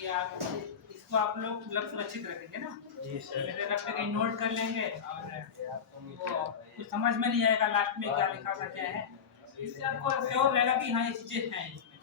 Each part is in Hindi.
कि आप इसको आप लोग मतलब सुरक्षित रखेंगे ना। जी सर। मेरे रख पे कहीं नोट कर लेंगे और वो कुछ समझ में नहीं आएगा लास्ट में क्या लिखा था क्या है। इससे आपको श्योर रहेगा कि हाँ ये चीजें हैं इसमें,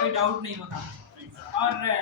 कोई डाउट नहीं होगा। और मैं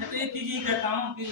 तो एक चीज यही कहता हूँ कि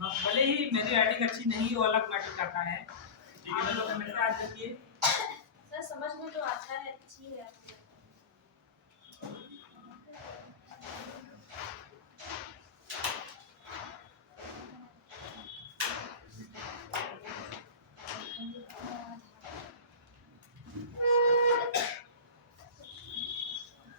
भले ही मेरी राइटिंग अच्छी नहीं वो अलग मैटर करता है, आप लोग मेरे साथ देखिए सर समझ में तो आता है, अच्छी है।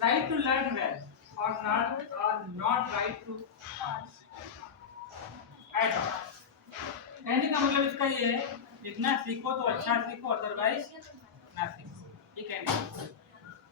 right to learn well or not right to at all। कहने का मतलब इसका ये है लिखना सीखो तो अच्छा सीखो, अदरवाइज ना सीखो। ठीक है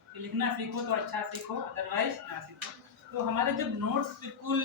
कि लिखना सीखो तो अच्छा सीखो, अदरवाइज ना सीखो। तो हमारे जब नोट्स बिल्कुल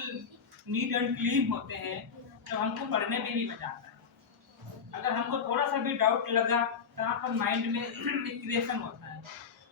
नीट एंड क्लीन होते हैं तो हमको पढ़ने में भी मजा आता है। अगर हमको थोड़ा सा भी डाउट लगा तो यहाँ पर माइंड में एक क्रिएशन होता है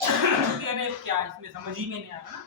कि अरे क्या इसमें समझ ही में नहीं आ रहा ना।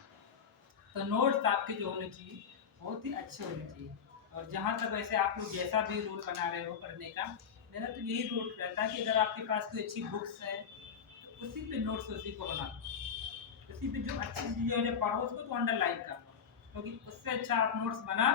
तो नोट्स आपके जो होने चाहिए बहुत ही अच्छे होने चाहिए। और जहाँ तक वैसे आप लोग जैसा भी रूल बना रहे हो पढ़ने का, मेरा तो यही रूल रहता है कि अगर आपके पास कोई अच्छी बुक्स है तो उसी पे नोट्स उसी को बना लो, उसी पे जो अच्छी चीज़ें उन्हें पढ़ो उसको तो अंडरलाइन कर लो, क्योंकि उससे अच्छा आप नोट्स बना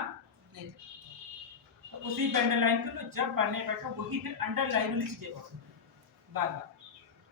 नहीं सकते। तो उसी पे अंडरलाइन कर लो, जब पढ़ने बैठो वही फिर अंडरलाइन वाली चीज़ें पढ़ो, बार बार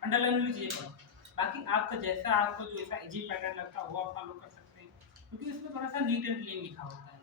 अंडरलाइन वाली चीज़ें पढ़ो। बाकी आपका जैसा आपको जो ऐसा इजी पैटर्न लगता है वो आप फॉलो कर सकते हैं, क्योंकि उसमें थोड़ा सा नीट एंड क्लीन लिखा होता है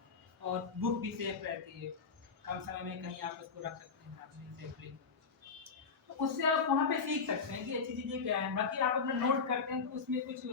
और बुक भी सेफ रहती है, कम समय में कहीं आप उसको रख सकते हैं अपनी सेफली। तो उससे आप वहाँ पे सीख सकते हैं कि अच्छी चीज़ें क्या हैं। बाकी आप अपना नोट करते हैं तो उसमें कुछ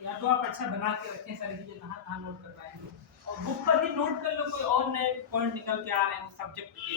या तो आप अच्छा बना के रखें सारी चीज़ें कहाँ कहाँ नोट कर पाएंगे, और बुक पर भी नोट कर लो कोई और नए पॉइंट निकल के आ रहे हैं उस सब्जेक्ट के,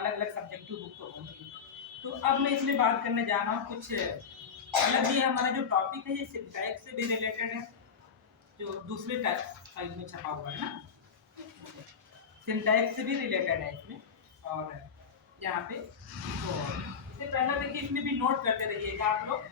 अलग अलग सब्जेक्टिव बुक तो होंगी। तो अब मैं इसलिए बात करने जा रहा हूँ कुछ अलग। ये हमारा जो टॉपिक है ये सिंटैक्स से भी रिलेटेड है, जो दूसरे टाइप में छपा हुआ है ना, सिंटैक्स से भी रिलेटेड है इसमें। और यहाँ पे तो इससे पहला देखिए इसमें भी नोट करते रहिएगा आप लोग।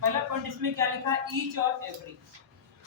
पहला पॉइंट इसमें क्या लिखा है, ईच और एवरी।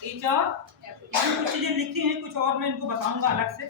ईच और इसमें कुछ चीजें लिखी हैं, कुछ और मैं इनको बताऊंगा अलग से।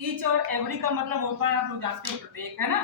ईच और एवरी का मतलब होता है, आप लोग जानते हैं प्रत्येक, है ना।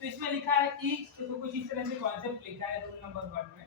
तो इसमें लिखा है ईच, तो कुछ इस तरह से कॉन्सेप्ट लिखा है रूल नंबर 1 में,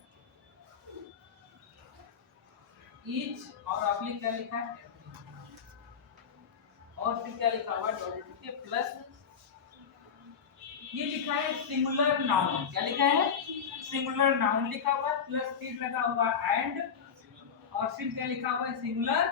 ईच और आपने क्या लिखा है और फिर क्या लिखा हुआ है प्लस, ये लिखा है सिंगुलर नाउन। क्या लिखा है, सिंगुलर नाउन लिखा हुआ है, प्लस फिर लगा हुआ एंड, और फिर क्या लिखा हुआ है, सिंगुलर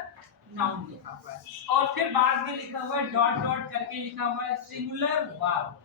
नाउन लिखा हुआ है, और फिर बाद में लिखा हुआ है डॉट डॉट करके लिखा हुआ है सिंगुलर वर्ब।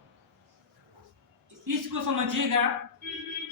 इस चीज को समझिएगा,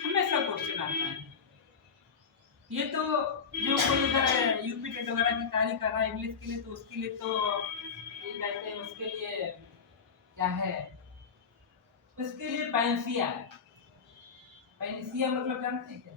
हमेशा क्वेश्चन आता है। ये तो जो कोई अगर यूपी टेट वगैरह की तैयारी कर रहा है इंग्लिश के लिए तो उसके लिए तो ये कहते हैं, उसके लिए क्या है, उसके लिए पैंसिया। पैंसिया मतलब जानते हैं क्या?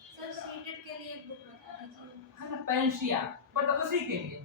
सर सीटेड के लिए एक बुक बता दीजिए। है ना, पैंसिया मतलब उसी के लिए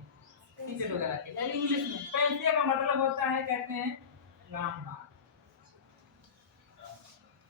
टीचर वगैरह के लिए इंग्लिश में। पैंसिया का मतलब होता है, कहते हैं रामबाण।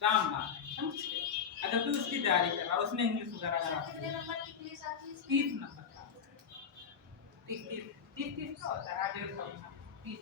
रामबाण अगर तू उसकी तैयारी कर रहा है उसमें इंग्लिश वगैरह अगर आप कितने नंबर की इंग्लिश आती है? 30 नंबर का, 30 का होता है 30।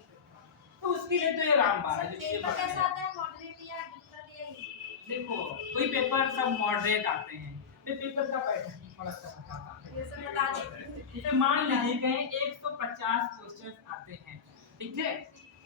तो उसके लिए तो ये रामबाण है। पेपर कैसा आता है, मॉडरेट या डिफिकल्ट या इजी? देखो कोई पेपर सब मॉडरेट आते हैं, ये पेपर का पैटर्न थोड़ा सा बताता है। ये सब बता दीजिए। जैसे मान लीजिए कहीं 150 क्वेश्चन आते हैं, ठीक है।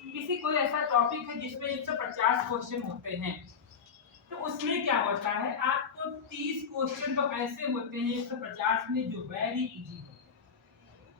किसी कोई ऐसा टॉपिक है जिसमें 150 क्वेश्चन होते हैं, तो उसमें क्या होता है, आपको 30 क्वेश्चन तो ऐसे होते हैं 150 में जो वेरी इजी होते हैं,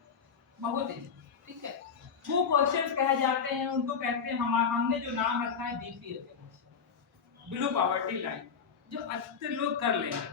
बहुत इजी, ठीक है। वो क्वेश्चंस कहे जाते हैं, उनको कहते हैं हमने जो नाम रखा है बीपीएल के क्वेश्चन, बिलो पॉवर्टी लाइन, जो अधिकतर लोग कर लेंगे।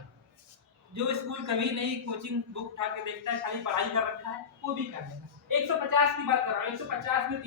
जो स्कूल कभी नहीं कोचिंग बुक उठा के देखता है, खाली पढ़ाई कर रखा है, वो भी कर लेगा। 150 की बात कर रहा हूँ, 150 में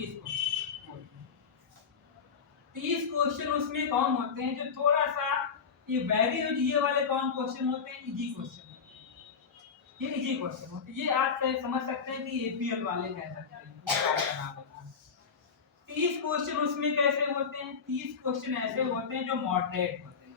30 क्वेश्चन उसमें कौन होते हैं जो थोड़ा सा ये वेरी, ये वाले कौन क्वेश्चन होते हैं, इजी क्वेश्चन होते हैं। ये इजी क्वेश्चन होते हैं, ये आप समझ सकते हैं कि एपीएल वाले कह सकते हैं। 30 क्वेश्चन उसमें कैसे होते हैं, 30 क्वेश्चन ऐसे होते हैं जो मॉडरेट होते हैं,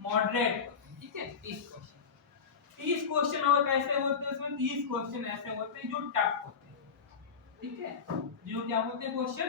मॉडरेट, ठीक है। 30 30 क्वेश्चन और कैसे होते हैं, उसमें 30 क्वेश्चन ऐसे होते हैं जो टफ होते हैं, ठीक है, जो क्या होते हैं क्वेश्चन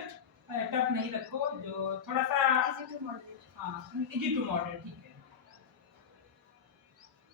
टफ नहीं रखो, जो थोड़ा सा इजी टू मॉडरेट। हाँ इजी टू मॉडरेट, ठीक है,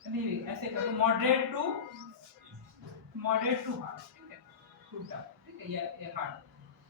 नहीं ऐसे करो मॉडरेट टू हार्ड, ठीक है, टू टफ, ठीक है, ये हार्ड,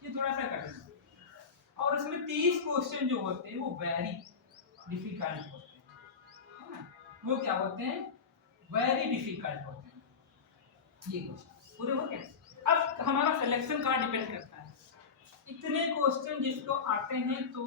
ये थोड़ा सा कठिन, और उसमें 30 क्वेश्चन जो होते हैं वो वेरी डिफिकल्ट होते हैं, है ना, वो क्या होते हैं, वेरी डिफिकल्ट होते हैं, ये क्वेश्चन पूरे हो गए। अब हमारा सिलेक्शन कहाँ डिपेंड करता है, इतने क्वेश्चन जिसको आते हैं तो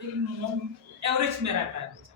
एवरेज में रहता है बच्चा,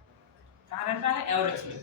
कहाँ रहता है, एवरेज में।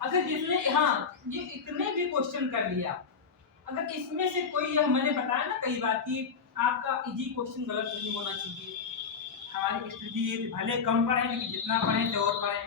अगर जिसने हाँ ये इतने भी क्वेश्चन कर लिया, अगर इसमें से कोई, यह मैंने बताया ना कई बार कि आपका इजी क्वेश्चन गलत नहीं होना चाहिए, हमारी स्थिति ये भले कम पढ़े लेकिन जितना पढ़े तो और पढ़े,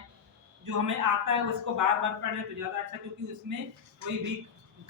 जो हमें आता है उसको बार बार पढ़े तो ज़्यादा अच्छा, क्योंकि उसमें कोई भी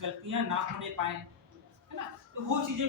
गलतियां ना होने पाए, है ना, तो वो चीज़ें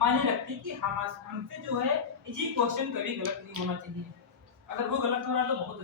मायने रखती कि हम हमसे जो है इजी क्वेश्चन कभी गलत नहीं होना चाहिए, अगर वो गलत हो रहा है तो बहुत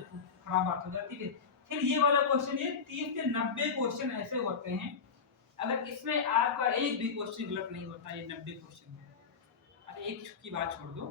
खराब बात हो जाती है। फिर ये वाला क्वेश्चन, ये 30 से 90 क्वेश्चन ऐसे होते हैं, अगर इसमें आपका एक भी क्वेश्चन गलत नहीं होता, ये 90 क्वेश्चन में, अरे एक की बात छोड़ दो,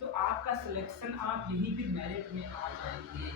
तो आपका सिलेक्शन आप यहीं पे मेरिट में आ जाएंगे।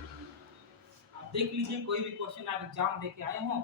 आप देख लीजिए कोई भी क्वेश्चन आप एग्जाम दे के आए हो,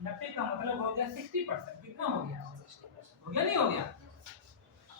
90 का मतलब हो गया 60%, कितना हो गया, हो गया नहीं हो गया,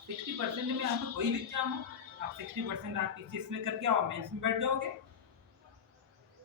60% में आपका कोई भी एग्जाम हो, आप 60% आप पीसीएस में करके आओ, मेंस में बैठ जाओगे,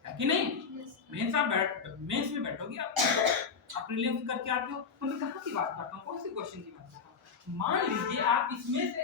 है कि नहीं, मेंस आप मेंस में बैठोगे आप प्रीलिम्स करके आते हो, तो मैं कहाँ की बात करता हूँ, कौन से क्वेश्चन की बात करता हूँ, मान लीजिए आप इसमें से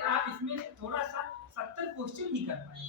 थोड़ा सा 70 क्वेश्चन ही कर पाए,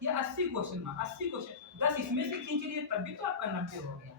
या 80 क्वेश्चन, 80 क्वेश्चन 10 इसमें से खींच लिए तब भी तो आपका 90 हो गया,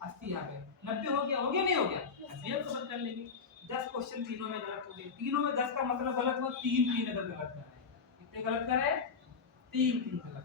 80 आ गया, 90 हो गया, नहीं हो गया, 80 आप कवर कर लेंगे। 10 क्वेश्चन तीनों में गलत हो गए, तीनों में 10 का मतलब गलत हुआ, 3 अगर गलत कराए, कितने गलत कराए, 3 गलत कराए,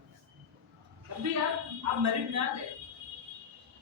तब भी आप मेरिट में आ गए।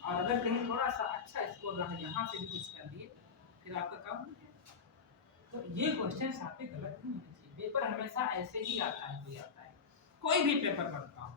और अगर कहीं थोड़ा सा अच्छा स्कोर रहा, यहाँ से भी कुछ कर दिए, फिर आपका काम हो गया। तो ये क्वेश्चन आपके गलत नहीं होने चाहिए, पेपर हमेशा ऐसे ही आता है, कोई भी पेपर बनता हो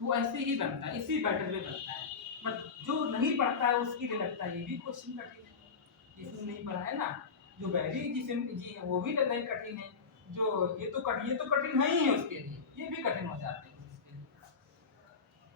वो ऐसे ही बनता है, इसी पैटर्न में बनता है, बट जो नहीं पढ़ता है उसके लिए लगता है ये भी क्वेश्चन कठिन है, जिसने नहीं पढ़ा है ना, जो वेरी जी है वो भी लगता है कठिन है, जो ये तो कठिन है ही है उसके लिए, ये भी कठिन हो जाते हैं उसके लिए,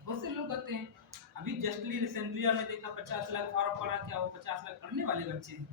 बहुत से लोग कहते हैं। अभी जस्टली रिसेंटली हमने देखा 50 लाख फॉर्म पड़ा, क्या वो 50 लाख पढ़ने वाले बच्चे हैं,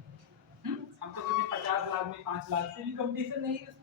हम तो कहते 50 लाख में 5 लाख से भी कंपटीशन नहीं है,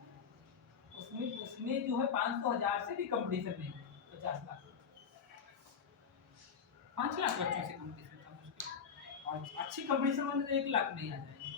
उसमें जो है 500,000 से भी कंपटीशन नहीं है, 50 लाख 5 लाख बच्चों से कंपटीशन था मुश्किल, और अच्छी कंपटीशन में तो 1 लाख नहीं आ जाएगी,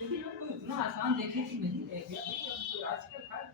लेकिन लोग कोई उतना आसान देखे कि नहीं रह गया भाई, आजकल हर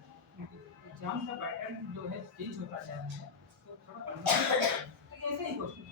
एग्जाम का पैटर्न जो है चेंज होता जा रहा है, तो थोड़ा तो ऐसे ही क्वेश्चन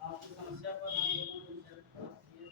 आपकी समस्या पर हम लोगों ने बात की है।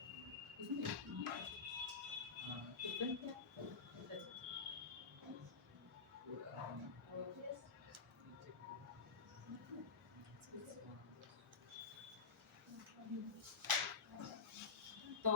तो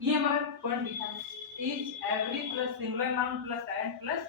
ये हमारा पॉइंट लिखा है, etch every plus singular noun plus and plus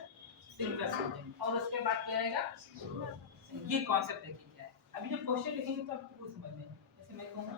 singular subject, और उसके बाद क्या आएगा, ये कॉन्सेप्ट देखिए क्या है। अभी जब क्वेश्चन लिखेंगे तो आपको कुछ समझ में, जैसे मैं कहूँगा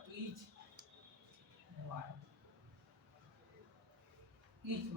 each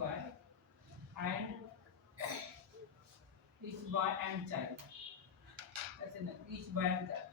boy and child, ऐसे ना, each boy and child,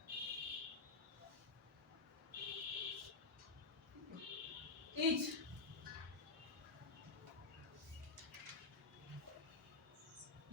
each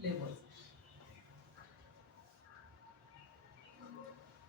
label,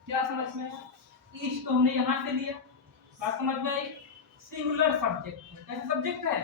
क्या समझ में आया, each तो हमने यहाँ से लिया, बात समझ में आई, सिंगुलर सब्जेक्ट है, कैसा सब्जेक्ट है,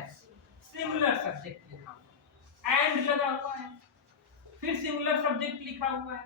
सिंगुलर सब्जेक्ट लिखा, एंड लगा हुआ है, फिर सिंगुलर सब्जेक्ट लिखा हुआ है,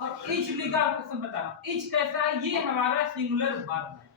और इच लिखा, सब बता रहा हूं, इच कैसा है, ये हमारा सिंगुलर वर्ब है,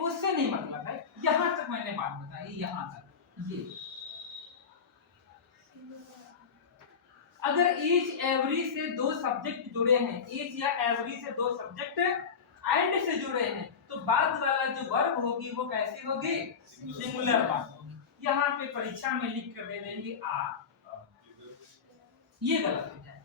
उससे नहीं मतलब है, यहां तक मैंने बात बताई, यहां तक ये, अगर ईच एवरी से 2 सब्जेक्ट जुड़े हैं, ईच या एवरी से 2 सब्जेक्ट एंड से जुड़े हैं, तो बाद वाला जो वर्ब होगी वो कैसी होगी, सिंगुलर वर्ब होगी। यहाँ पे परीक्षा में लिख कर दे देंगे आर, ये गलत हो जाएगा।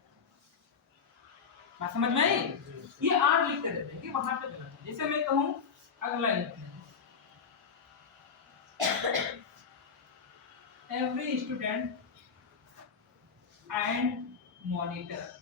बात समझ में आई? ये आर लिख कर दे देंगे, वहां पे गलत है। जैसे मैं कहूं अगला every student and monitor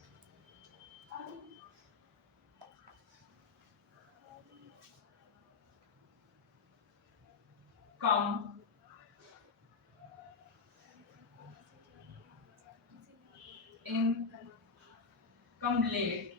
come late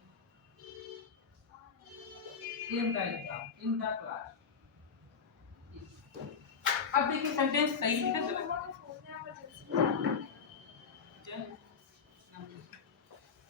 in the exam in the class। अब देखिए सेंटेंस सही है क्या गलत?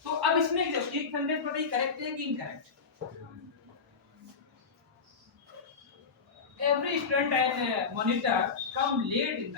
तो अब इसमें एक सेंटेंस बताइए करेक्ट है कि incorrect? Every student and monitor come late in the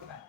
class.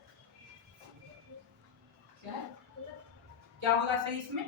क्या होगा सही इसमें?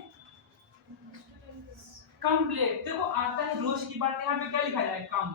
Come late. देखो आता है रोज की बात, यहाँ पे क्या लिखा जाए? कम,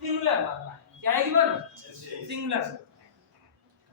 सिंगुलर वर्ब है। क्या है वर्ब? सिंगुलर।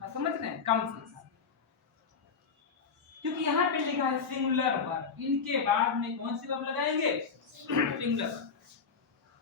समझ रहे हैं? कम से, क्योंकि यहाँ पे लिखा है सिंगुलर वर्ब, इनके बाद में कौन सी वर्ब लगाएंगे? Singular verb.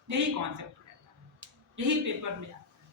यही कॉन्सेप्ट है, यही पेपर में आता है।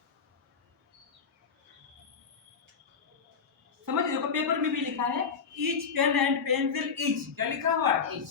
समझ, देखो पेपर में भी लिखा है each pen and pencil each. क्या लिखा हुआ है? ईच।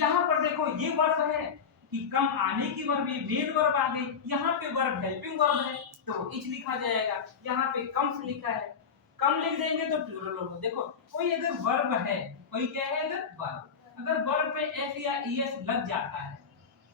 यहाँ पर देखो ये वर्ब है कि कम आने की वर्ब, ये मेन वर्ब आ गई। यहाँ पे वर्ब हेल्पिंग वर्ब है तो ईच लिखा जाएगा। यहाँ पे कम से लिखा है, कम लिख देंगे तो प्लूरल होगा। देखो कोई अगर वर्ब है, कोई क्या है अगर वर्ब, अगर वर्ब पे एस या ईएस लग जाता है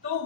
तो वो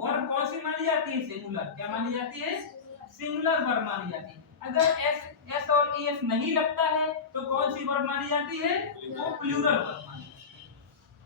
वर्ब कौन सी मानी जाती है? सिंगुलर। क्या मानी जाती है? सिंगुलर वर्ब मानी जाती है। अगर एस और ईएस नहीं लगता है तो कौन सी वर्ब मानी जाती है? वो प्लूरल वर्ब मानी जाती है।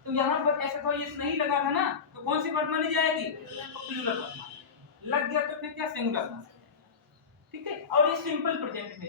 तो यहाँ पर एस और ईएस नहीं लगा था ना, तो कौन सी वर्ब मानी जाएगी? प्लूरल वर्ब मानी। लग गया तो फिर क्या? Singular verb. ठीक है। और ये सिंपल प्रेजेंट में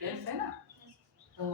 टेंस है ना, तो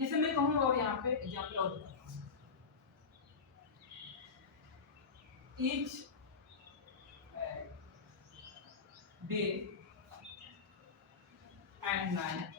जैसे मैं कहूँ और यहाँ पे एग्जांपल और बताता हूँ। each day and night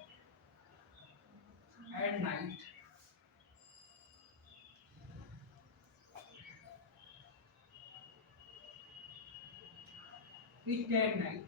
each day and night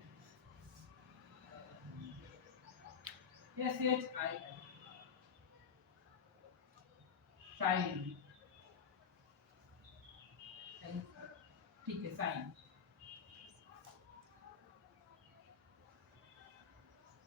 shine, ठीक है, shine,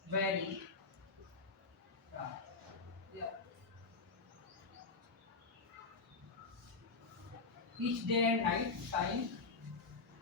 very, each day and night shine.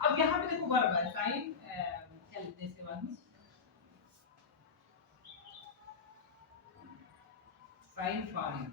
अब यहाँ पे देखो वर्ब है साइन, क्या लिखते हैं इसके बाद में? साइन फॉर यू,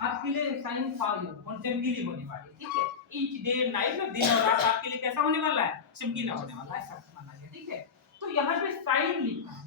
आपके लिए साइन फॉर यू और चमकीली होने वाली। ठीक है। ईच डे नाइट में दिन और रात आपके लिए कैसा होने वाला है? चमकीला होने वाला है, सब माना गया। ठीक है। तो यहाँ पे साइन लिखा है,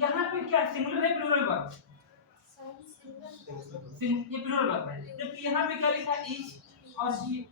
यहाँ पे क्या सिंगुलर है प्लूरल वर्ब? ये प्लूरल वर्ब है। जबकि यहाँ पे क्या लिखा है? ईच और ये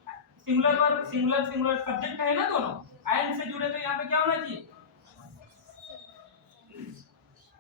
सिंगुलर वर्ब, सिंगुलर सब्जेक्ट है ना दोनों, एंड से जुड़े, तो यहाँ पे क्या होना चाहिए?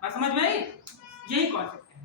बात समझ में आई? यही कॉन्सेप्ट है।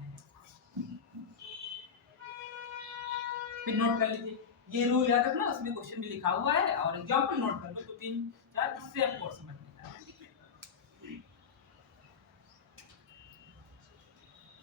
फिर नोट कर लीजिए, ये रूल याद रखना, उसमें क्वेश्चन भी लिखा हुआ है और एग्जांपल नोट कर लो, तो 3-4 इससे आपको समझ में आएगा।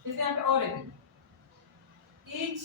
जैसे यहाँ पे और एक each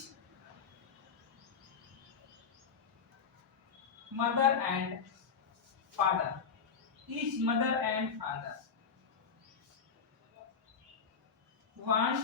mother and father, each mother and father want,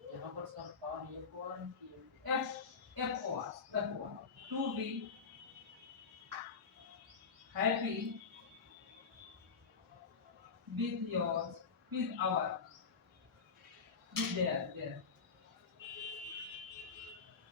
यहाँ पर सर फॉर ये कौन to be happy with their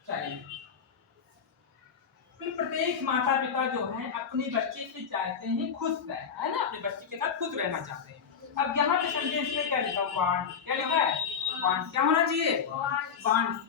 child। फिर प्रत्येक माता पिता जो है अपने बच्चे से चाहते हैं खुश रहना, है ना, अपने बच्चे के साथ खुश रहना चाहते हैं। अब यहाँ पे सेंटेंस में क्या लिखा? वांट। क्या लिखा है? वांट। क्या होना चाहिए? वांट।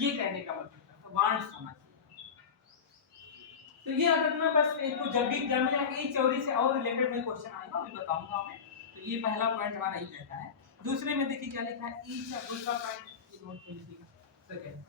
ये कहने का मतलब वांट्स होना चाहिए। तो ये याद रखना बस। एक तो जब भी एग्जाम में ईच और से और रिलेटेड कोई क्वेश्चन आएगा मैं बताऊंगा मैं। तो ये पहला पॉइंट हमारा यही रहता है। दूसरे में देखिए क्या लिखा है, ईच और दूसरा पॉइंट ये नोट कर लीजिएगा। सेकंड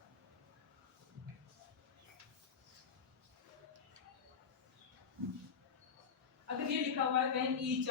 अगर ये लिखा हुआ है कहीं ईच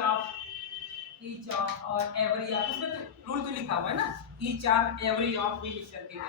ऑफ और एवरी ऑफ, उसमें तो रूल तो लिखा हुआ है ना, ईच ऑफ एवरी ऑफ भी लिख करके गए,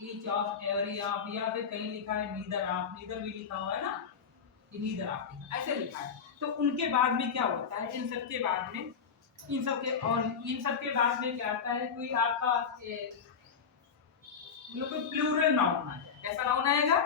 ईच ऑफ एवरी ऑफ, या फिर कहीं लिखा है नीदर ऑफ, नीदर भी लिखा हुआ है ना, ये नीदर ऑफ ऐसे लिखा है। तो उनके बाद में क्या होता है, इन सब के बाद में इन सब के बाद में क्या आता है, कोई आपका कोई प्लूरल नाउन आएगा। कैसा नाउन आएगा,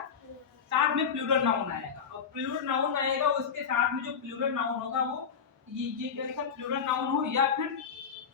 साथ में प्लूरल नाउन आएगा, और प्लूरल नाउन आएगा उसके साथ में जो प्लूरल नाउन होगा वो ये क्या लिखा, प्लूरल नाउन हो या फिर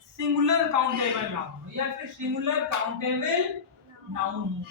सिंगुलर काउंटेबल नाउन हो, या फिर सिंगुलर काउंटेबल नाउन हो,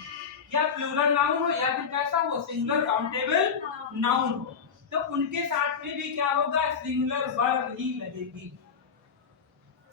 या प्लूरल नाउन हो, या फिर कैसा हो, सिंगुलर काउंटेबल नाउन हो। तो उनके साथ में भी क्या होगा, सिंगुलर वर्ब ही लगेगी,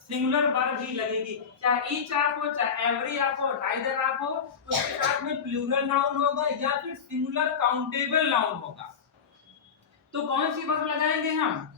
सिंगुलर वर्ब ही लगेगी। चाहे ईच ऑफ हो, चाहे एवरी ऑफ हो, नाइदर ऑफ हो, उसके साथ में प्लूरल नाउन होगा या फिर सिंगुलर काउंटेबल नाउन होगा। तो कौन सी वर्ब लगाएंगे हम,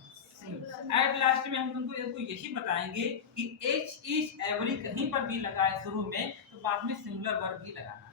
एट लास्ट में हम तुमको यही बताएंगे कि एच ईच एवरी कहीं पर भी लगाए शुरू में तो बाद में सिंगुलर वर्ब भी लगाना,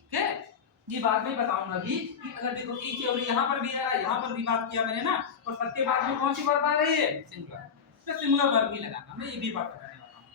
ठीक है। ये बाद में बताऊंगा भी कि अगर देखो ईच एवरी यहाँ पर भी है, यहाँ पर भी बात किया मैंने ना, और सबके बाद में कौन सी वर्ब आ रही है, सिंगुलर, तो सिंगुलर वर्ब भी लगाना, मैं ये भी बात बताने वाला हूँ।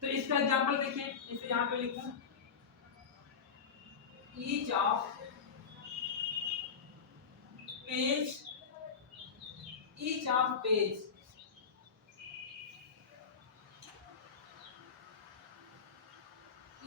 तो इसका एग्जांपल देखिए, इसे यहाँ पे लिखूं, each of page, each of page,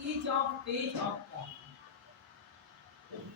each of page of copy,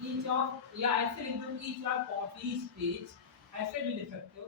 each of, या ऐसे लिख दो each of copies page, ऐसे भी लिख सकते हो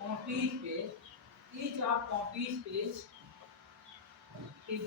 copies page, each of copies page is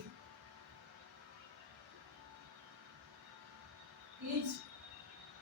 each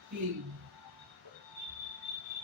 clean।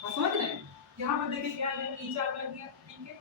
समझ रहे हैं, यहाँ पे देखिए क्या है, ईच ऑफ लग गया, ठीक है,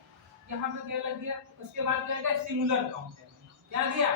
यहाँ पे क्या लग गया, उसके बाद क्या है, सिंगुलर काउंटेबल, क्या गया,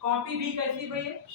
कॉपी भी कैसी भाई है,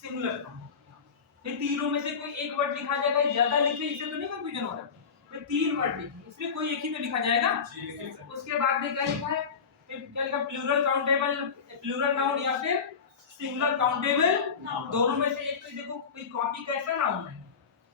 सिंगुलर काउंटेबल। फिर तीनों में से कोई एक वर्ड लिखा जाएगा, ज्यादा लिखे इससे तो नहीं कंफ्यूजन हो रहा है, फिर तीन वर्ड लिखे, इसमें कोई एक ही तो लिखा जाएगा। उसके बाद में क्या लिखा है, फिर क्या लिखा, प्लूरल काउंटेबल, प्लूरल नाउन या फिर सिंगुलर काउंटेबल, दोनों में से एक। तो देखो कोई कॉपी कैसा नाउन है,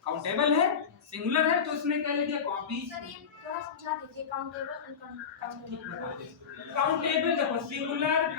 काउंटेबल है, सिंगुलर है, तो इसमें क्या लिखा, कॉपी। सर ये थोड़ा समझा दीजिए, काउंटेबल अनकाउंटेबल। काउंटेबल देखो, सिंगुलर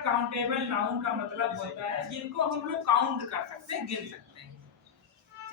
काउंटेबल नाउन का मतलब होता है जिनको हम लोग काउंट कर सकते हैं, गिन सकते हैं।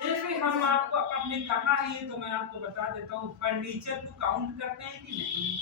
जैसे हम आपको अपने कहा ही, तो मैं आपको बता देता हूँ, फर्नीचर को काउंट करते हैं कि नहीं,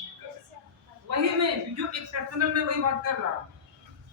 वही में जो एक्सेप्शनल में वही बात कर रहा हूँ।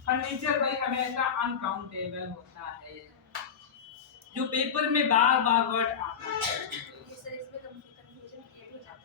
फर्नीचर भाई हमेशा अनकाउंटेबल होता है, जो पेपर में बार बार वर्ड आता है।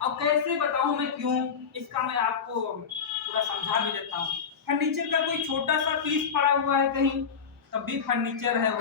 अब कैसे बताऊं मैं क्यों, इसका मैं आपको पूरा समझा भी देता हूँ। फर्नीचर का कोई छोटा सा पीस पड़ा हुआ है कहीं, तब भी फर्नीचर है वो,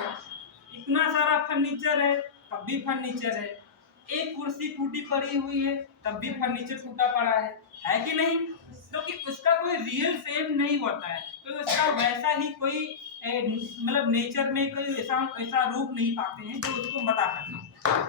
इतना सारा फर्नीचर है तब भी फर्नीचर है, एक कुर्सी टूटी पड़ी हुई है तब भी फर्नीचर टूटा पड़ा है कि नहीं, क्योंकि उसका कोई रियल सेम नहीं होता है, तो उसका वैसा ही कोई मतलब नेचर में कोई ऐसा रूप नहीं पाते हैं जो उसको बता सकते,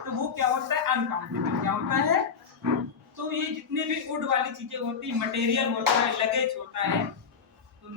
तो वो क्या होता है, अनकाउंटेबल। क्या होता है, तो ये जितने भी वुड वाली चीजें होती है, मटेरियल होता है, लगेज होता है, तो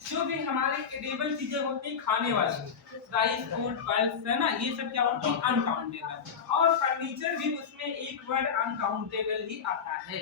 जो भी हमारी एडिबल चीजें होती है, खाने वाली, राइस, फूड, पल्स है ना, ये सब क्या होती है, अनकाउंटेबल। और फर्नीचर भी उसमें एक वर्ड अनकाउंटेबल ही आता है,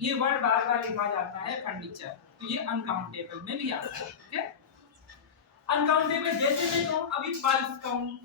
ये वर्ड बार बार लिखा जाता है फर्नीचर, तो ये अनकाउंटेबल में भी आता है, ठीक है। अनकाउंटेबल जैसे मैं कहूं अभी पल्स काउंट,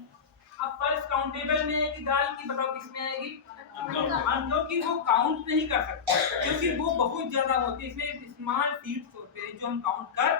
अब पल्स काउंटेबल में है कि दाल की, बताओ किसमें आएगी, क्योंकि वो काउंट नहीं कर सकते, क्योंकि वो बहुत ज्यादा होती है, इसमें स्मॉल सीड्स होते हैं जो हम काउंट कर,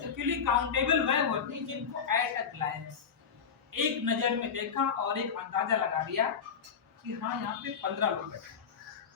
एक्चुअली काउंटेबल वह होती है जिनको एट अ ग्लांस, एक नजर में देखा और एक अंदाजा लगा दिया कि हाँ यहाँ पे 15 लोग बैठे,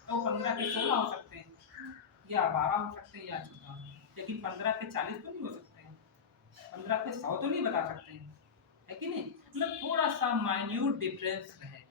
तो 15 के 16 हो सकते हैं, या 12 हो सकते हैं, या 14, लेकिन 15 के 40 तो नहीं हो सकते हैं, 15 के 100 तो नहीं बता सकते हैं, है कि नहीं, मतलब थोड़ा सा माइन्यूट डिफरेंस है,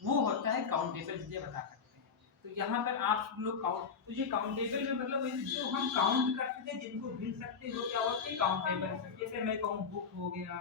वो होता है काउंटेबल चीजें बता सकते हैं। तो यहाँ पर आप सब लोग काउंट, तो ये काउंटेबल में मतलब वही जो हम काउंट कर सकते हैं, जिनको गिन सकते हो क्या होते हैं काउंटेबल। जैसे मैं कहूँ बुक हो गया,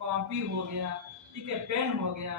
कॉपी हो गया, ठीक है, पेन हो गया,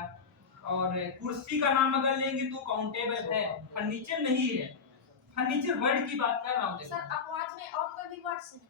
और कुर्सी का नाम अगर लेंगे तो काउंटेबल है, फर्नीचर नहीं है। फर्नीचर वर्ड की बात कर रहा हूँ। सर अपवाद में और कोई भी वर्ड्स हैं?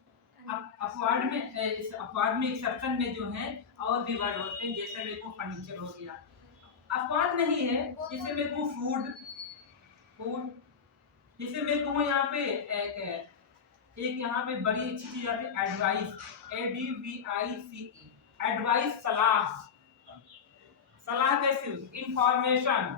अपवाद में इस अपवाद में एक्सेप्शन में जो है और भी वर्ड होते हैं, जैसे मेरे को फर्नीचर हो गया, अपवाद नहीं है। जैसे मेरे को फूड, जैसे मैं कहूँ यहाँ पे एक यहाँ पे बड़ी अच्छी चीज आती है एडवाइस, ADVICE, एडवाइस, सलाह। सलाह कैसे होती? इंफॉर्मेशन,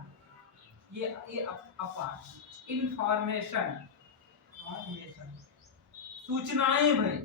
ये अपवाद, इंफॉर्मेशन, सूचनाएं भाई,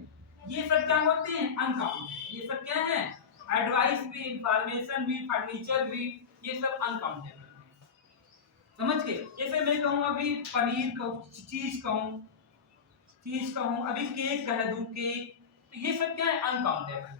ये सब क्या होते हैं? अनकाउंटेबल। ये सब क्या है? एडवाइस भी, इंफॉर्मेशन भी, फर्नीचर भी, ये सब अनकाउंटेबल है। समझ गए? जैसे मैं कहूँ अभी पनीर कहूँ, चीज कहूँ, अभी केक कह दूं, केक, तो ये सब क्या है? अनकाउंटेबल है।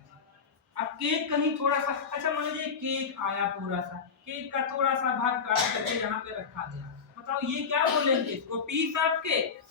अब केक कहीं थोड़ा सा, अच्छा मान लीजिए केक आया पूरा सा, केक का थोड़ा सा भाग काट करके यहाँ पे रखा गया, बताओ ये क्या बोलेंगे? इसको piece of cake,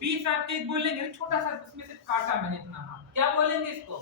piece of cake बोलेंगे। छोटा सा उसमें से काटा मैंने इतना, क्या बोलेंगे इसको?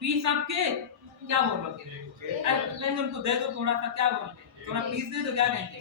Piece of cake. क्या बोलोगे? कहेंगे उनको दे दो थोड़ा सा, क्या बोलोगे? थोड़ा पीस दे दो, क्या कहेंगे?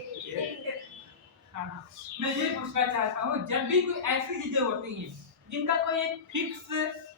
हाँ, मैं ये पूछना चाहता हूँ, जब भी कोई ऐसी चीजें होती हैं जिनका कोई एक फिक्स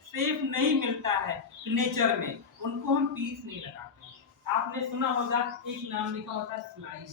शेप नहीं मिलता है नेचर में, उनको हम पीस नहीं लगाते। आपने सुना होगा एक नाम लिखा होता है स्लाइस,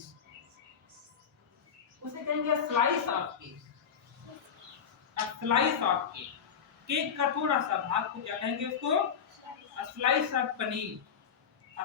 उसे कहेंगे slice of cake, slice of cake. Cake का थोड़ा सा भाग को क्या कहेंगे? उसको slice of paneer,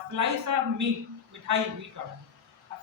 slice of meat, मिठाई, मीट और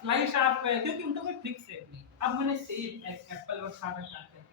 स्लाइस ऑफ, क्योंकि उनका कोई फिक्स शेप नहीं। अब मैंने सेब, एप्पल और सारा काट करके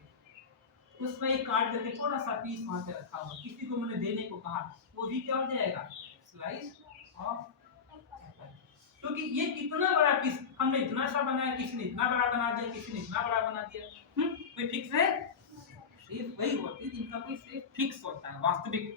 उसमें एक काट करके थोड़ा सा पीस वहां पे रखा हुआ, किसी को मैंने देने को कहा, वो भी क्या हो जाएगा? Slice of Apple. क्योंकि ये कितना बड़ा पीस, हमने इतना सा बनाया, किसी ने इतना बड़ा बना दिया, किसी ने इतना बड़ा बना दिया। कोई फिक्स है? शेप वही होती है जिनका कोई शेप फिक्स होता है, वास्तविक।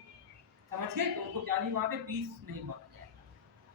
समझ गए? तो उनको क्या नहीं, वहां पे पीस नहीं बोला जाएगा,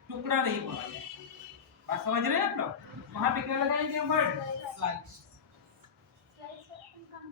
टुकड़ा नहीं बोला जाएगा। बात समझ रहे हैं आप लोग? वहां पे क्या लगाएंगे वर्ड? स्लाइस।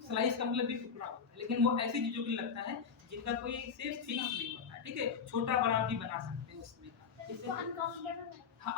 स्लाइस का मतलब भी टुकड़ा होता है, लेकिन वो ऐसी चीजों के लिए लगता है जिनका कोई शेप फिक्स नहीं होता है, ठीक है? छोटा बड़ा भी बना सकते हैं उसमें का, इससे हाँ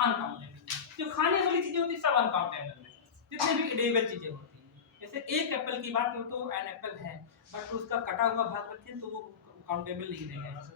अनकाउंटेबल। जो खाने वाली चीजें होती है सब अनकाउंटेबल है, जितने भी एडिबल चीजें होती हैं। जैसे एक एप्पल की बात हो तो एन एप्पल है, बट उसका कटा हुआ भाग रखते हैं तो वो काउंटेबल नहीं रहेगा।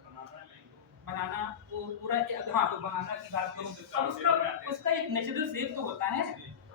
बनाना वो पूरा, हाँ, तो बनाना की बात करूँ तो उसका एक नेचुरल शेप तो होता है,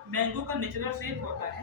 मैंगो का नेचुरल शेप होता है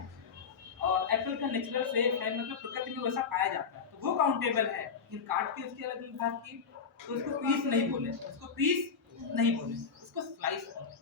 और एप्पल का नेचुरल शेप है, मतलब प्रकृति में वैसा पाया जाता है, तो वो काउंटेबल है। लेकिन काट के उसके अलग भाग की तो उसको पीस नहीं बोले, उसको पीस नहीं बोले, उसको स्लाइस बोले।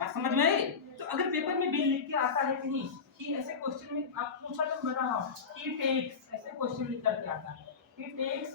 बात समझ में आई? तो अगर पेपर में भी लिख के आता है कि नहीं कि ऐसे क्वेश्चन में आप पूछा तो बता रहा हूँ, ही टेक्स, ऐसे क्वेश्चन लिख करके आता है, ही takes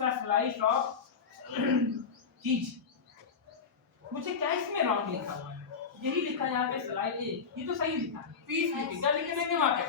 a slice of cheese। मुझे क्या इसमें रॉन्ग लिखा हुआ है? यही लिखा है यहाँ पे स्लाइस, ये तो सही लिखा है, पीस लिखे, क्या लिख के देंगे वहाँ पे?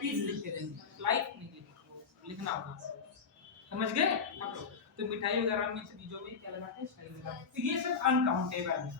पीस लिख के देंगे, स्लाइस नहीं लिखना होगा। समझ गए आप लोग? तो मिठाई वगैरह में चीजों में क्या लगाते हैं? स्लाइस लगाते हैं। तो ये सब अनकाउंटेबल है।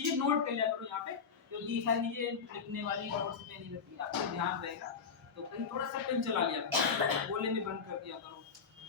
ये नोट कर लिया करो यहाँ पे, क्योंकि सारी चीजें लिखने वाली नोट्स पे नहीं रहती, आपको ध्यान रहेगा। तो कहीं थोड़ा सा पेन चला लिया करो, बोलने में बंद कर दिया करो,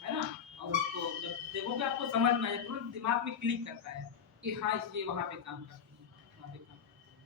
है ना? और उसको जब देखोगे आपको समझ में आए, तुरंत दिमाग में क्लिक करता है कि हाँ इसलिए वहाँ पे काम करती है, वहाँ पे काम करती है।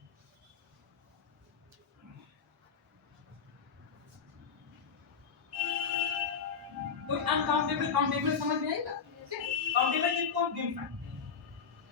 कोई अनकाउंटेबल काउंटेबल समझ में आएगा? काउंटेबल जिनको हम गिन सकते हैं,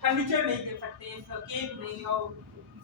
फर्नीचर नहीं गिन सकते, केक नहीं और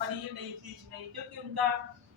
पनीर नहीं, चीज नहीं, क्योंकि उनका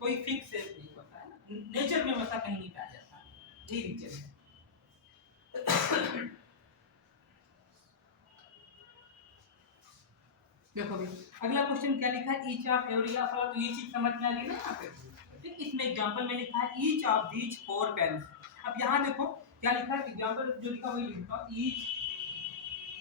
कोई फिक्स शेप नहीं होता है ना, नेचर में वैसा कहीं नहीं पाया जाता। यही रीजन है। देखो भी अगला क्वेश्चन क्या लिखा है? ईच ऑफ एवरी ऑफ, तो ये चीज समझ में आ गई ना यहाँ पे? ठीक, इसमें एग्जांपल में लिखा है ईच ऑफ दीज 4 पेन्स। अब यहाँ देखो क्या लिखा है, एग्जांपल जो लिखा वही लिखा,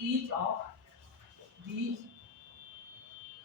each of these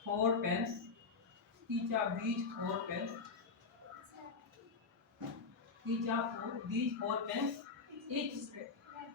4 pens, each of these 4 pens, each of these 4 pens is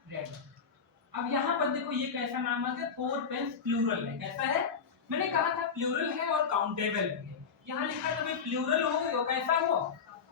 red. अब यहाँ पर देखो ये कैसा नाम है, 4 पेन्स प्लूरल है। कैसा है? मैंने कहा था प्लूरल है और काउंटेबल है। यहाँ लिखा था भाई प्लूरल हो या कैसा हो,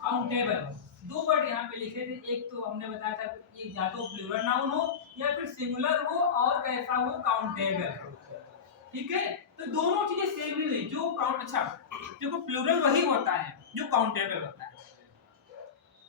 काउंटेबल हो। दो वर्ड यहाँ पे लिखे थे, एक तो हमने बताया था एक या तो प्लूरल नाउन हो या फिर सिंगुलर हो और कैसा हो, काउंटेबल हो। ठीक है, तो दोनों चीजें सेम ही हुई। जो काउंट, अच्छा देखो प्लूरल वही होता है जो काउंटेबल होता है,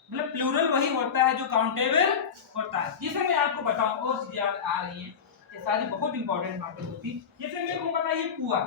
मतलब प्लूरल वही होता है जो काउंटेबल होता है। जैसे मैं आपको बताऊं और चीजें आ रही हैं, ये सारी बहुत इंपॉर्टेंट बातें होती। जैसे मेरे को बताइए पुअर,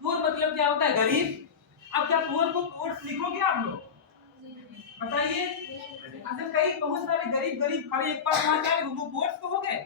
पुअर मतलब क्या होता है, गरीब। अब क्या पुअर को कोर्स लिखोगे आप लोग, बताइए? अच्छा कई बहुत सारे गरीब गरीब खड़े एक पास वहां क्या वो कोर्स कहोगे?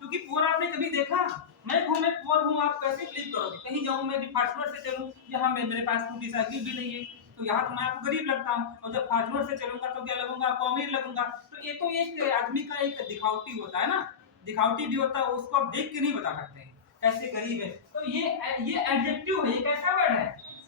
क्योंकि पुअर आपने कभी देखा? मैं हूं, मैं पुअर हूं, आप कैसे बिलीव करोगे? कहीं जाऊं मैं भी फार्चूनर से चलूं, यहाँ मेरे पास स्कूटी साइकिल भी नहीं है, तो यहाँ तो मैं आपको गरीब लगता हूँ, और जब फार्चूनर से चलूंगा तो क्या लगूंगा, आपको अमीर लगूंगा। तो ये तो एक आदमी का एक दिखावटी होता है ना, दिखावटी भी होता है, उसको आप देख के नहीं बता सकते कैसे गरीब है। तो ये एडजेक्टिव है, ये कैसा वर्ड है?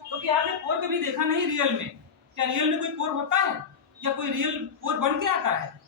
क्योंकि आपने पुअर कभी देखा नहीं रियल में। क्या रियल में कोई पुअर होता है या कोई रियल पुअर बन के आता है?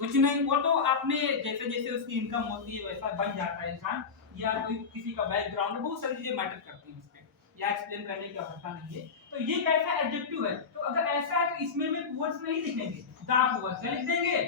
कुछ नहीं, वो तो आपने जैसे जैसे उसकी इनकम होती है वैसा बन जाता है इंसान, या कोई किसी का बैकग्राउंड है, बहुत सारी चीजें मैटर करती हैं इसमें, या एक्सप्लेन करने की आवश्यकता नहीं है। तो ये कैसा एडजेक्टिव है? तो अगर ऐसा है तो इसमें में पुअर्स नहीं लिखेंगे, दा पुअर क्या लिख देंगे,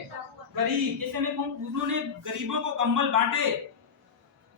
गरीब। जैसे मैं कहूं उन्होंने गरीबों को कंबल बांटे,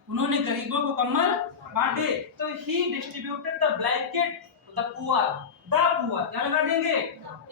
उन्होंने गरीबों को कंबल बांटे, तो he distributed the blanket to the poor, the poor क्या लगा देंगे,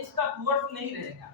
इसका पुअर्स नहीं रहेगा।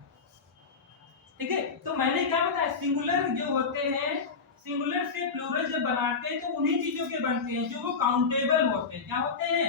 ठीक है, तो मैंने क्या बताया, सिंगुलर जो होते हैं, सिंगुलर से प्लूरल जब बनाते हैं तो उन्हीं चीजों के बनते हैं जो वो काउंटेबल होते हैं। क्या होते हैं?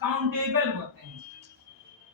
काउंटेबल होते हैं।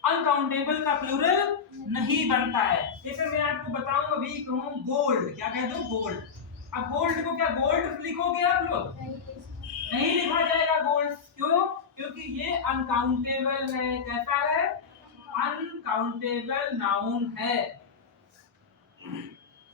अनकाउंटेबल का प्लूरल नहीं बनता है। जैसे मैं आपको बताऊं, अभी कहूं गोल्ड, क्या कह दूं, गोल्ड। अब गोल्ड को क्या गोल्ड लिखोगे आप लोग? नहीं लिखा जाएगा गोल्ड। क्यों? क्योंकि ये अनकाउंटेबल है। कैसा है? अनकाउंटेबल नाउन है,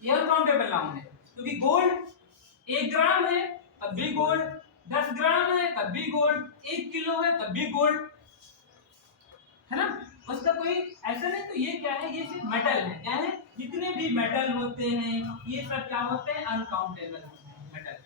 ये अनकाउंटेबल नाउन है। क्योंकि गोल्ड 1 ग्राम है तब भी गोल्ड, 10 ग्राम है तब भी गोल्ड, 1 किलो है तब भी गोल्ड, है ना? उसका कोई ऐसा नहीं। तो ये क्या है, ये सिर्फ मेटल है। क्या है? जितने भी मेटल होते हैं ये सब क्या होते हैं, अनकाउंटेबल होते हैं मेटल।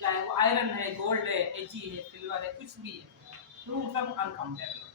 चाहे वो आयरन है, गोल्ड है, एची है, सिल्वर है, कुछ भी है, तो वो सब अनकाउंटेबल।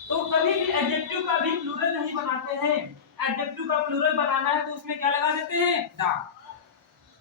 तो कभी भी एडजेक्टिव का भी प्लूरल नहीं बनाते हैं। एडजेक्टिव का प्लूरल बनाना है तो उसमें क्या लगा देते हैं, दा।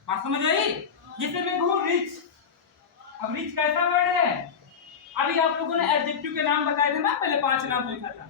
बात समझ आई? जैसे मैं कहूं रिच, अब रिच कैसा वर्ड है? अभी आप लोगों ने एडजेक्टिव के नाम बताए थे ना, पहले 5 नाम लिखा था,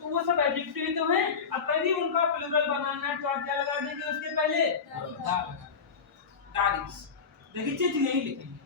तो वो सब एडजेक्टिव ही तो हैं। अब कभी उनका प्लूरल बनाना है तो आप क्या लगा देंगे उसके पहले, दा। दा रिच, रिचेज नहीं लिखेंगे,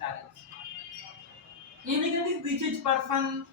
दा रिच। ये लिखेंगे riches person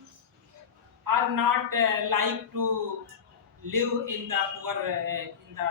are not like to live in the poor in the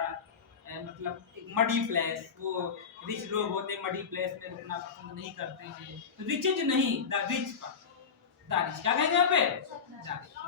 मतलब मडी प्लेस। वो रिच लोग होते हैं मडी प्लेस में रुकना पसंद नहीं करते हैं, तो रिचेज नहीं, द रिच पर, द रिच क्या कहेंगे यहाँ पे,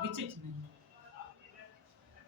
रिचेज नहीं,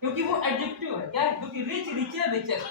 क्योंकि वो एडजेक्टिव है। क्या है? क्योंकि रिच, रिचर, रिचर।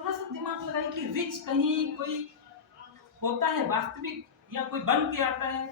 थोड़ा सा दिमाग लगाइए कि रिच कहीं कोई होता है वास्तविक या कोई बन के आता है,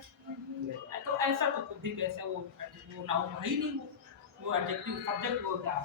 तो ऐसा तो खुद भी कैसे वो नाउन है ही नहीं, वो एडजेक्टिव सब्जेक्ट वो क्या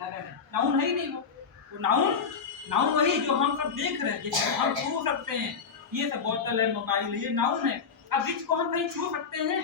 नाउन है ही नहीं। वो नाउन वही जो हम सब देख रहे हैं, जिसको हम छू सकते हैं, ये सब बोतल है, मोबाइल है, ये नाउन है। अब रिच को हम कहीं छू सकते हैं,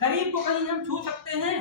गरीब को कहीं हम छू सकते हैं,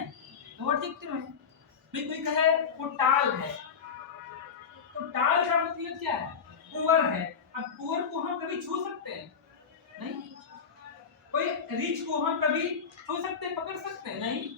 तो एडजेक्टिव है। भाई कोई कहे वो टाल है, तो टाल का मतलब क्या है, पुअर है। अब पुअर को हम कभी छू सकते हैं? नहीं। कोई रिच को हम कभी छू सकते हैं, पकड़ सकते हैं? नहीं।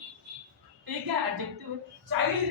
ये क्या एडजेक्टिव है? चाइल्ड,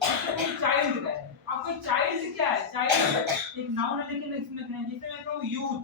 कोई चाइल्ड है। अब कोई चाइल्ड क्या है, चाइल्ड एक नाउन है, लेकिन इसमें है, जैसे मैं कहूं यूथ,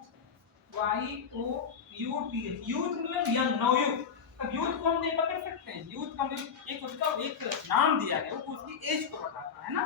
YOUTH, यूथ मतलब यंग, नवयुवक। अब यूथ को हम नहीं पकड़ सकते हैं, यूथ का एक उसका एक नाम दिया गया, वो उसकी एज को बताता है ना।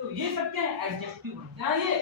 तो ये सब क्या है, एडजेक्टिव है। क्या ये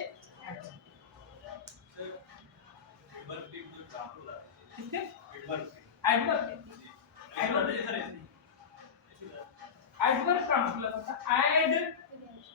एडवर्ब का मतलब होता है ed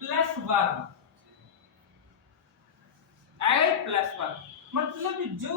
plus verb. Ed plus verb मतलब जो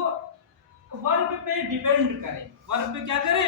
वर्ब पे डिपेंड करे, वर्ब पे क्या करे,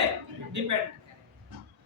डिपेंड करे।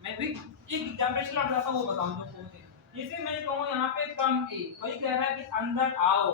मैं भी एक एग्जांपल बताता हूँ, वो बताऊँ तो जैसे मैं कहूँ यहाँ पे कम इन, वही कह रहा है कि अंदर आओ,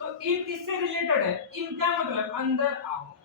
तो इन किससे रिलेटेड है? इन क्या मतलब? अंदर आओ।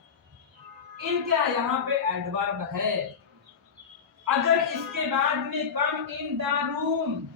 इन क्या है? यहाँ पे एडवर्ब है। अगर इसके बाद में कम इन द रूम,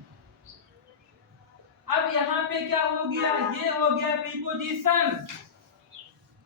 अब यहाँ पे क्या हो गया? ये हो गया प्रीपोजिशन।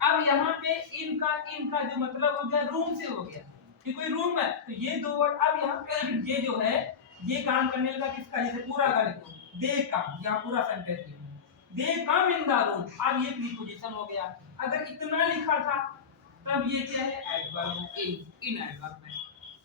अब यहाँ पे इनका जो मतलब हो गया रूम से हो गया कि कोई रूम है, तो ये दो वर्ड। अब यहाँ पे ये जो है ये काम करने लगा किसका? जैसे पूरा कर दो, दे कम, यहाँ पूरा सेंटेंस लिखो, दे कम इन द रूम। अब ये प्रीपोजिशन हो गया। अगर इतना लिखा था तब ये क्या है? एडवर्ब है, इन एडवर्ब है।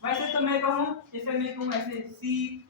वैसे तो मैं कहूँ, जैसे मैं कहूँ ऐसे सी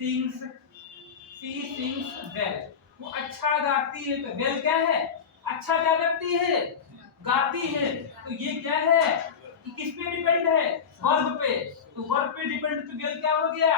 सिंग्स वेल, वो अच्छा गाती है, तो वेल क्या है? अच्छा क्या करती है? गाती है। तो ये क्या है? कि किस पे डिपेंड है? वर्ब पे। तो वर्ब पे डिपेंड, तो वेल क्या हो गया?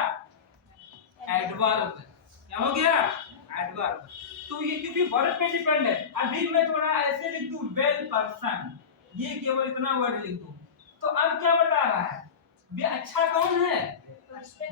एडवर्ब। क्या हो गया? एडवर्ब। तो ये क्योंकि वर्ब पे डिपेंड है। अभी मैं थोड़ा ऐसे लिख दूं, वेल पर्सन, ये केवल इतना वर्ड लिख दूं, तो अब क्या बता रहा है? ये अच्छा कौन है?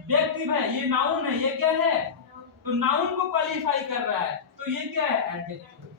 व्यक्ति है, ये नाउन है, ये क्या है? तो नाउन को क्वालिफाई कर रहा है, तो ये क्या है? एडजेक्टिव।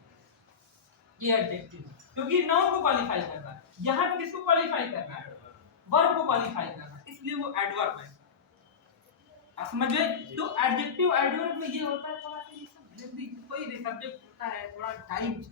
ये एडजेक्टिव, क्योंकि नाउन को क्वालिफाई कर रहा है। यहाँ पे किसको क्वालिफाई कर रहा है? वर्ब को क्वालिफाई कर रहा है, इसलिए वो एडवर्ब है। आप समझ गए? तो एडजेक्टिव एडवर्ब में ये होता है थोड़ा सा, ये सब जल्दी कोई भी सब्जेक्ट होता है थोड़ा टाइम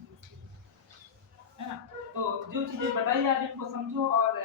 है ना। तो जो चीजें बताई आज इनको समझो, और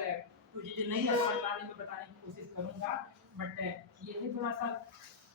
जो चीजें नहीं है समझ आने में बताने की कोशिश करूंगा। बट ये है थोड़ा सा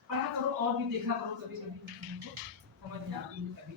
पढ़ा करो और भी देखा करो, कभी कभी समझ में आती है कभी।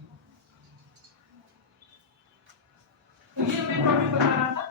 तो ये मैं टॉपिक बता रहा था।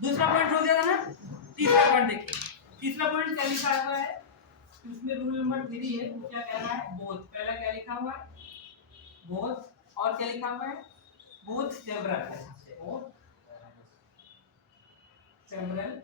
दूसरा पॉइंट हो गया था ना। तीसरा पॉइंट देखिए, तीसरा पॉइंट क्या लिखा हुआ है उसमें? रूल नंबर 3 है, वो क्या कह रहा है? बोथ। पहला क्या लिखा हुआ है? बोथ। और क्या लिखा हुआ है? बोथ सेवरल है, बोथ सेवरल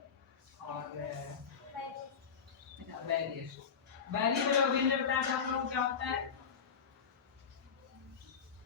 और वेरियस। वेरिएबल अभी ने बताया था हम लोग क्या होता है?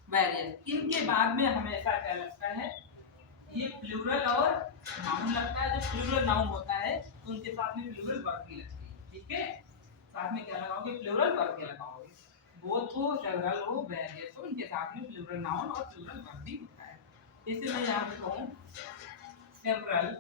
वेरियस। इनके बाद में हमेशा क्या लगता है? ये प्लूरल और नाउन लगता है। जब प्लूरल नाउन होता है तो उनके साथ में प्लूरल वर्ब भी लगती है। ठीक है, साथ में क्या लगाओगे? प्लूरल वर्ब क्या लगाओगे? बोथ हो, सेवरल हो, वेरियस हो, उनके साथ में प्लूरल नाउन और प्लूरल वर्ब भी होता है। जैसे मैं यहाँ पे कहूँ several,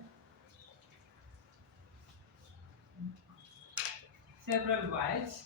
several boys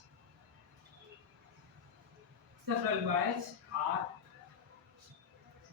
are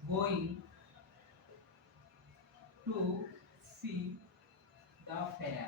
going to see the fair.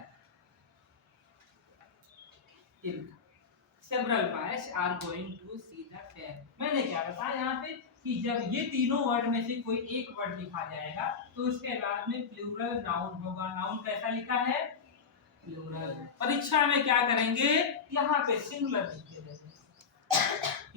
Several boys are going to see the fair. मैंने क्या बताया यहाँ पे कि जब ये तीनों वर्ड में से कोई एक वर्ड लिखा जाएगा तो उसके बाद में प्लूरल नाउन होगा। नाउन कैसा लिखा है? प्लूरल। परीक्षा में क्या करेंगे? यहाँ पे सिंगुलर लिख के देंगे,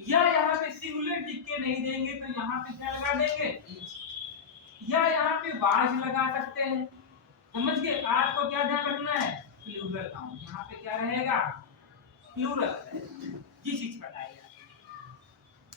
या यहाँ पे सिंगुलर लिख के नहीं देंगे तो यहाँ पे क्या लगा देंगे? या यहाँ पे वाज लगा सकते हैं। समझ गए? आपको क्या ध्यान रखना है? प्लूरल नाउन यहाँ पे क्या रहेगा? प्लूरल ये चीज बताइए,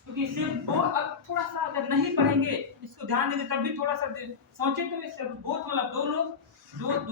क्योंकि सिर्फ वो अब थोड़ा सा अगर नहीं पढ़ेंगे इसको ध्यान देंगे तब भी थोड़ा सा सोचे तो इससे बहुत मतलब दो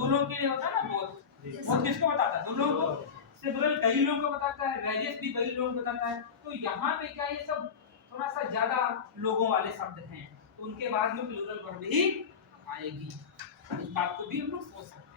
लोग के लिए होता है ना। बहुत किसको बताता है? दो लोगों को। सेवरल कई लोगों को बताता है, वेरियस भी कई लोगों को बताता है। तो यहाँ पे क्या ये सब थोड़ा सा ज्यादा लोगों वाले शब्द हैं, तो उनके बाद में प्लूरल वर्ब ही आएगी। इस बात को भी हम लोग सोच सकते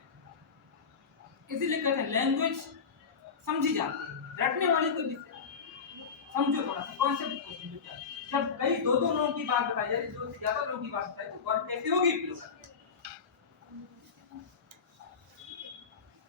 हैं। इसीलिए कहते हैं लैंग्वेज समझी जाती है, रटने वाले कोई भी समझो थोड़ा सा कॉन्सेप्ट को समझो। जब कई दो लोगों की बात बताई जाए, दो से ज्यादा लोगों की बात बताई तो वर्ब कैसे होगी? प्लूरल।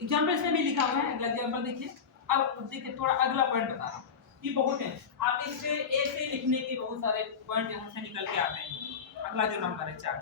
एग्जांपल से भी लिखा हुआ है, अगला एग्जांपल देखिए। अब देखिए थोड़ा अगला पॉइंट बता रहा हूं, ये बहुत है। आप इससे ऐसे लिखने के बहुत सारे पॉइंट यहां से निकल के आते हैं। अगला जो नंबर है 4,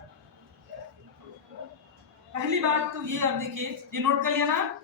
पहली बात तो ये आप देखिए, ये नोट कर लिया ना?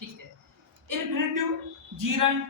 ठीक है। Infinitive, gerund.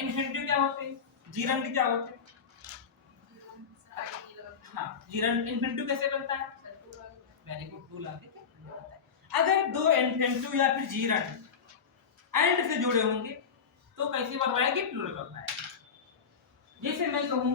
इन्फिनिटिव क्या होते हैं? जीरंड क्या होते हैं? हाँ, जीरंड इन्फिनिटिव कैसे बनता है? वेरी गुड, टू लाते हैं। अगर दो इन्फिनिटिव या फिर जीरंड एंड से जुड़े होंगे तो कैसे बनवाएंगे? प्लूरल बनवाएंगे। जैसे मैं कहूं,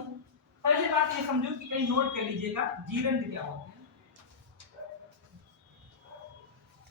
पहली बात ये समझो कि कहीं नोट कर लीजिएगा जीरंड क्या होते हैं।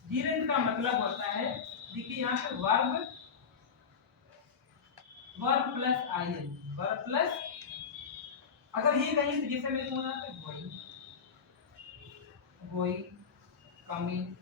जीरंड का मतलब होता है, देखिए यहाँ पे verb plus IN, verb plus, अगर ये कहीं से जैसे मेरे को यहाँ पे गोइंग, कमिंग,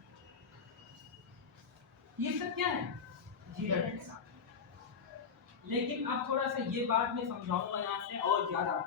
ये सब क्या है, जीरंड के साथ। लेकिन अब थोड़ा सा ये बात मैं समझाऊंगा यहाँ से और ज्यादा,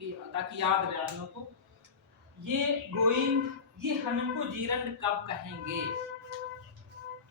कि ताकि याद रहे आप लोगों को। ये गोइंग, ये हमको जीरंड कब कहेंगे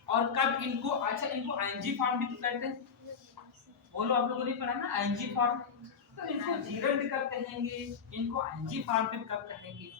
और कब इनको, अच्छा इनको आईएनजी फॉर्म भी तो कहते हैं, बोलो आप लोगों ने पढ़ा ना आईएनजी फॉर्म, तो इनको जीरंड कब कहेंगे, इनको आईएनजी फॉर्म पे कब कहेंगे।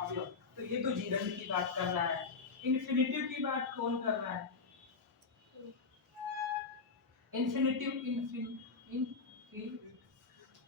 अब तो ये तो जीरंड की बात कर रहा है, इन्फिनिटिव की बात कौन कर रहा है, इन्फिनिटिव,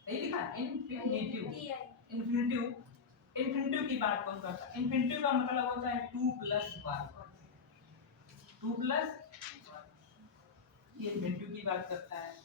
सही लिखा है, इन्फिनिटिव, इन्फिनिटिव, इन्फिनिटिव की बात कौन करता है, इन्फिनिटिव का मतलब होता है 2 प्लस 1, 2 प्लस, ये इन्फिनिटिव की बात करता है।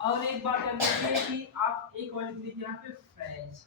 और एक बात याद रखिए कि आप एक और लिख लीजिए यहाँ पे फ्रेज,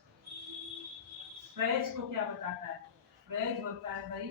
फ्रेज को क्या बताता है, फ्रेज होता है भाई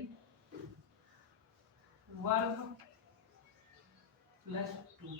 वर्ब प्लस 2,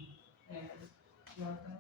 क्या होता है,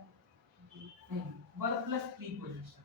नहीं वर्ब प्लस प्रीपोजिशन,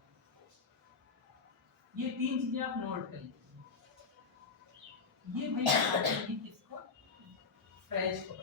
ये तीन चीजें आप नोट कर लीजिए, ये भाई बताते हैं किसको, फ्रेज को।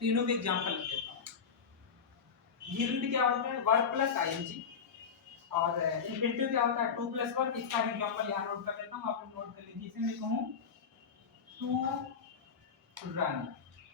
तीनों के एग्जांपल लिख देता हूँ। जीरंड क्या होता है, वर्ब प्लस आईएनजी, और इन्फिनिटिव क्या होता है 2 प्लस 1, इसका भी एग्जांपल यहाँ नोट कर देता हूँ, आप लोग नोट कर लीजिए। जैसे मैं कहूँ टू रन,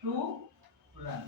टू रन,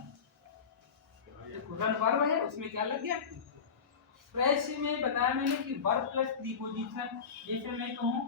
देखो रन वर्ब है, उसमें क्या लग गया, फ्रेज में बताया मैंने कि वर्ब प्लस प्रीपोजिशन, जैसे मैं कहूँ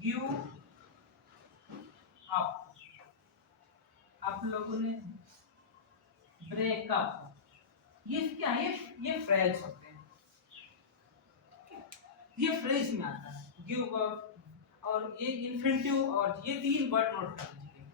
गिव अप, आप लोगों ने ब्रेकअप, ये क्या है, ये फ्रेज होते हैं, ये फ्रेज में आता है गिव अप, और ये इन्फिनिटिव, और ये तीन वर्ड नोट कर लीजिए।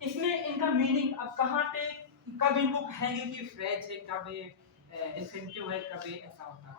इसमें इनका मीनिंग अब कहाँ पे, कब इनको कहेंगे कि फ्रेज है, कब इन्फिनिटिव है, कब ऐसा होता है,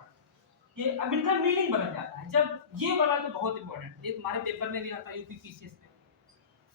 ये अब इनका मीनिंग बदल जाता है। जब ये वाला तो बहुत इंपॉर्टेंट, ये तुम्हारे पेपर में भी आता है यूपीपीसीएस में,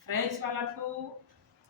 फ्रेज वाला तो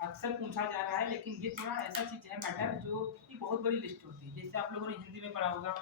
अक्सर पूछा जा रहा है, लेकिन ये थोड़ा ऐसा चीज है मैटर जो कि बहुत बड़ी लिस्ट होती है, जैसे आप लोगों ने हिंदी में पढ़ा होगा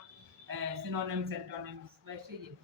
सिनोनिम्स एंटोनिम्स, वैसे ही है,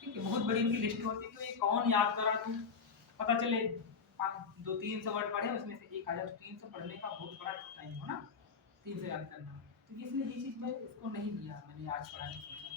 ठीक है, बहुत बड़ी इनकी लिस्ट होती है, तो ये कौन याद करा दूं, पता चले 200-300 वर्ड पढ़े, उसमें से एक आ जाए, तो 300 पढ़ने का बहुत बड़ा टाइम हो ना, 300 याद करना, तो इसलिए ये चीज़ मैं इसको नहीं लिया, मैंने आज पढ़ाने सोचा,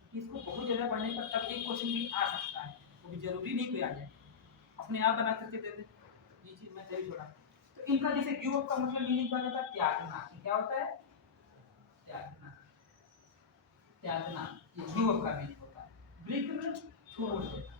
क्योंकि इसको बहुत ज़्यादा पढ़ने पर तब एक क्वेश्चन भी आ सकता है, वो भी जरूरी नहीं कोई आ जाए, अपने आप बना करके दे दे, ये चीज़ मैं तभी छोड़ा। तो इनका जैसे गिव अप का मतलब मीनिंग क्या होता है, त्यागना, क्या होता है, त्यागना, त्यागना, ये गिव अप का मीनिंग होता है, ब्रेक में छोड़ देना,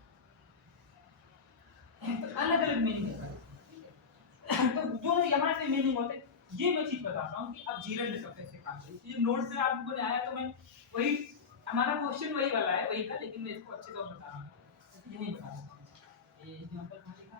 तो अलग अलग मीनिंग होता है, तो दोनों यहाँ से मीनिंग होते हैं। ये मैं चीज बताता हूँ कि अब जीरंड शब्द कैसे काम करते हैं, ये नोट से आपको आया, तो मैं वही, हमारा क्वेश्चन वही वाला है, वही था, लेकिन मैं इसको अच्छे से बता रहा हूँ, यही बता रहा हूँ, ये एग्जांपल कहाँ लिखा,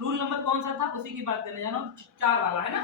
रूल नंबर कौन सा था, उसी की बात करने जा रहा हूँ, 4 वाला है ना,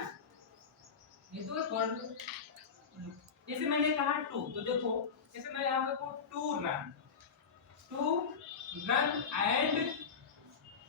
ये तो है, जैसे मैंने कहा 2, तो देखो जैसे मैं यहाँ पे to run, to run and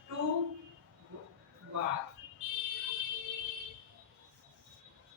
to walk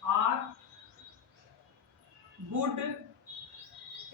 are good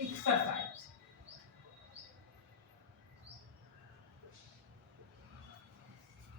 exercise.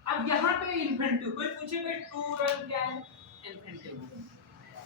अब यहाँ पे इन्फिनिटिव, कोई पूछे भाई टू रन क्या है, इन्फिनिटिव,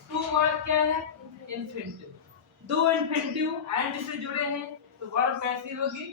टू वॉक क्या है, इन्फिनिटिव, दो इन्फिनिटिव एंड से जुड़े हैं, तो वर्ब कैसी होगी,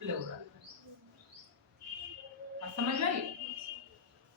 प्लूरल, समझ में आई।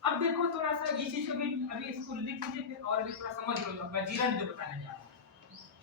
अब देखो थोड़ा सा ये चीज को भी अभी इसको लिख लीजिए, फिर और भी थोड़ा समझ लो, मैं जीरंड जो बताने जा रहा हूँ।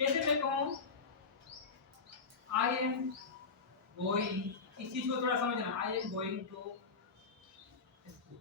जैसे मैं कहूँ आई एम गोइंग, इस चीज को थोड़ा समझना, I am going to school,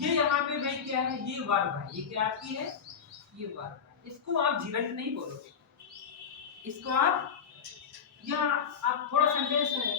ये यहाँ पे भाई क्या है, ये वर्ब है, ये क्या आपकी है, ये वर्ब है, इसको आप जीरंड नहीं बोलोगे, इसको आप, यहाँ आप थोड़ा सेंटेंस है,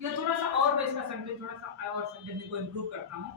या थोड़ा सा और मैं इसका सेंटेंस, थोड़ा सा और सेंटेंस को इंप्रूव करता हूँ,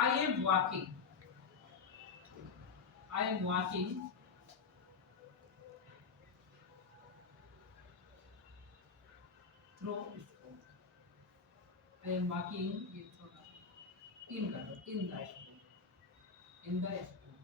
I am walking, I am walking through school, I am walking in the school, in the school.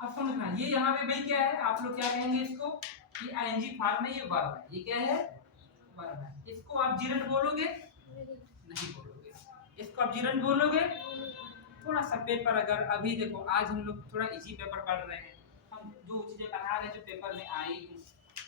अब समझना ये यहाँ पे भाई क्या है, आप लोग क्या कहेंगे इसको, ये आईएनजी फॉर्म में ये वर्ब है, ये क्या है वर्ब है। इसको आप जीरंड बोलोगे नहीं बोलोगे, इसको आप जीरंड बोलोगे। थोड़ा सा पेपर अगर अभी देखो आज हम लोग थोड़ा इजी पेपर पढ़ रहे हैं, हम जो चीजें पढ़ा रहे हैं जो पेपर में आई है,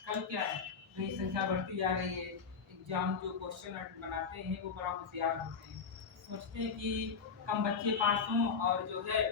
कल क्या है भाई संख्या बढ़ती जा रही है, एग्जाम जो क्वेश्चन बनाते हैं वो बड़ा होशियार होते हैं, सोचते हैं कि कम बच्चे पास हों और जो है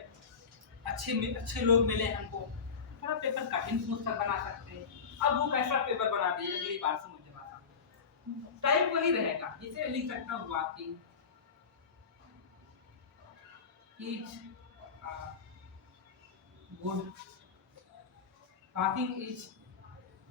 अच्छे लोग मिले हमको, थोड़ा पेपर कठिन पूछ कर बना सकते हैं। अब वो कैसा पेपर बना दिया अगली बार से मुझे बता, टाइप वही रहेगा, जिसे लिख सकता हूँ walking is good, walking is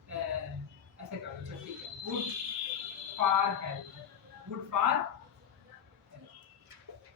ऐसे कर लो ठीक है, good for health, good for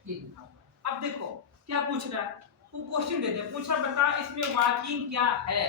health. अब देखो क्या पूछ रहा है, वो क्वेश्चन दे दे, पूछा बता इसमें वॉकिंग क्या है,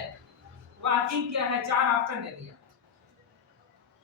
वॉकिंग क्या है, चार ऑप्शन दे दिया,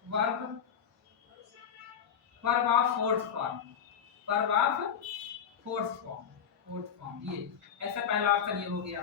verb, verb of fourth form, verb of fourth form, fourth form ये ऐसा पहला ऑप्शन ये हो गया।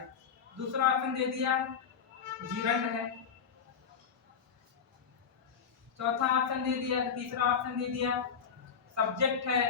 दूसरा ऑप्शन दे दिया जीरंड है, चौथा ऑप्शन दे दिया, तीसरा ऑप्शन दे दिया सब्जेक्ट है,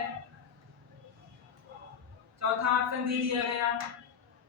चौथा ऑप्शन दे दिया गया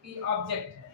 कि ऑब्जेक्ट है।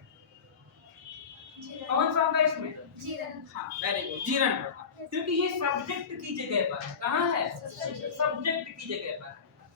कौन सा होगा इसमें, जीरंड। हाँ वेरी गुड, जीरंड होगा, क्योंकि ये सब्जेक्ट की जगह पर है, कहाँ है सब्जेक्ट की जगह पर है।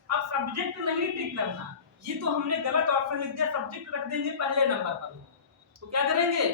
अब सब्जेक्ट नहीं टिक करना, ये तो हमने गलत ऑप्शन लिख दिया, सब्जेक्ट रख देंगे पहले नंबर पर, तो क्या करेंगे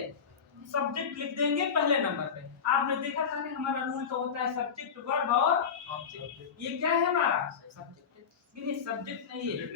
सब्जेक्ट लिख देंगे पहले नंबर पे। आपने देखा था कि हमारा रूल तो होता है सब्जेक्ट वर्ब और ऑब्जेक्ट, ये क्या है हमारा सब्जेक्ट, ये सब्जेक्ट नहीं है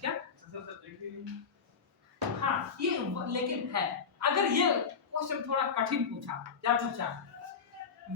क्या, हाँ ये लेकिन है। अगर ये क्वेश्चन थोड़ा कठिन पूछा, क्या पूछा,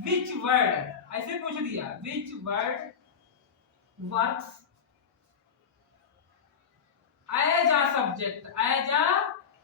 विच वर्ड, ऐसे पूछ दिया which word works as a subject, as a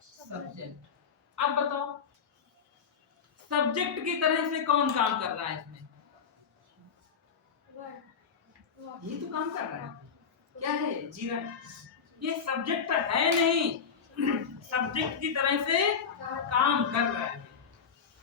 subject. अब बताओ सब्जेक्ट की तरह से कौन काम कर रहा है इसमें, ये तो काम कर रहा है, क्या है जीरंड, ये सब्जेक्ट है नहीं, सब्जेक्ट की तरह से काम कर रहा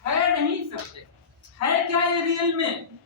है नहीं सब्जेक्ट, है क्या ये रियल में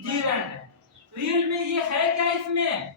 जीरंड है, रियल में ये है क्या इसमें,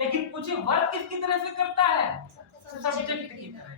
लेकिन पूछे वर्क किसकी तरह से करता है, सब्जेक्ट की तरह।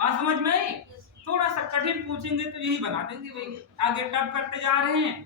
आज समझ में आई, थोड़ा सा कठिन पूछेंगे तो यही बना देंगे भाई, आगे टफ करते जा रहे हैं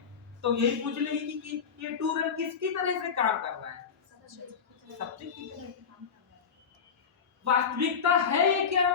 तो यही पूछ लेंगे कि ये टू रन किसकी तरह से काम कर रहा है, सब्जेक्ट की तरह से काम कर रहा है। वास्तविकता है ये क्या,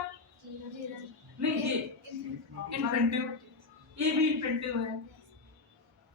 नहीं ये इन्फिनिटिव, ये भी इन्फिनिटिव है,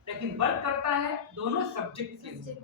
लेकिन वर्क करता है दोनों सब्जेक्ट के लिए।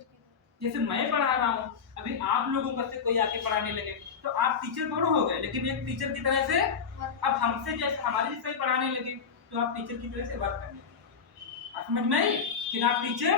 जैसे मैं पढ़ा रहा हूँ, अभी आप लोगों का से कोई आके पढ़ाने लगे तो आप टीचर दोनों हो गए, लेकिन एक टीचर की तरह से अब हमसे जैसे हमारे जैसे ही पढ़ाने लगे तो आप टीचर की तरह से वर्क करने लगे। आप समझ में आई कि आप टीचर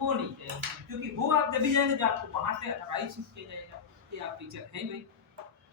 हो नहीं गए, क्योंकि वो आप जब भी जाएंगे जो आपको वहां से अथराइज किया जाएगा कि आप टीचर हैं भाई,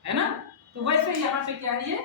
है ना। तो वैसे यहाँ पे क्या है ये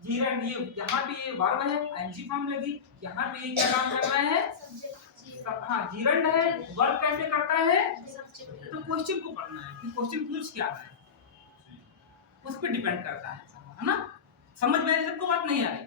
जीरंड, ये यहाँ पे ये वर्ब है एनजी फॉर्म लगी, यहाँ पे ये क्या काम कर रहा है, हाँ जीरंड है, वर्ब कैसे करता है, तो क्वेश्चन को पढ़ना है कि क्वेश्चन पूछ क्या रहा है, उस पर डिपेंड करता है ना। समझ में सबको बात नहीं आ रही,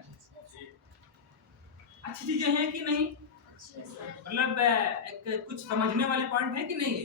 अच्छी चीजें हैं कि नहीं, मतलब एक कुछ समझने वाले पॉइंट है कि नहीं है,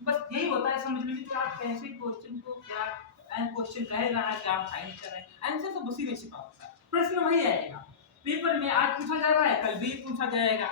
बस यही होता है समझने में कि आप कैसे क्वेश्चन को क्या क्वेश्चन कह रहा है, क्या आप फाइंड कर रहे हैं, आंसर तो उसी में छिपा होता है, प्रश्न वही आएगा पेपर में, आज पूछा जा रहा है कल भी पूछा जाएगा,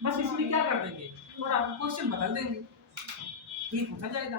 बस इसमें क्या कर देंगे थोड़ा क्वेश्चन बदल देंगे, ये पूछा जाएगा।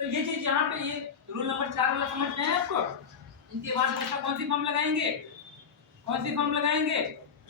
तो ये चीज यहाँ पे ये रूल नंबर 4 वाला समझ में है आपको। इनके बाद ऐसा कौन सी फॉर्म लगाएंगे, कौन सी फॉर्म लगाएंगे,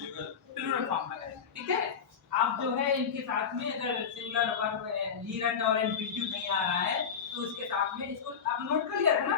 प्लूरल फॉर्म लगाएंगे, ठीक है। आप जो है इनके साथ में अगर सिंगुलर वर्ब जीरंड और इन्फिनिटिव नहीं आ रहा है तो उसके साथ में इसको आप नोट कर लिया था ना,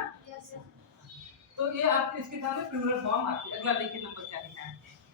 तो ये आपके इसके सामने प्लूरल फॉर्म आती है। अगला देखिए नंबर क्या लिखा है।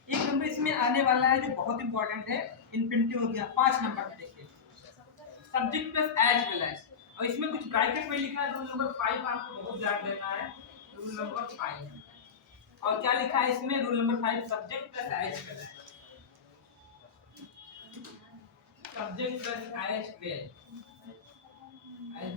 एक नंबर इसमें आने वाला है जो बहुत इंपॉर्टेंट है, इन्फिनिटिव हो गया। 5 नंबर पे देखिए subject plus as well as, और इसमें कुछ ब्रैकेट में लिखा है। रूल नंबर 5 आपको बहुत ध्यान देना है। रूल नंबर 5 और क्या लिखा है इसमें, rule number 5 subject plus as well as, subject plus as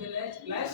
well as plus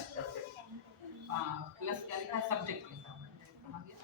plus क्या लिखा है, सब्जेक्ट लिखा है, कहां गया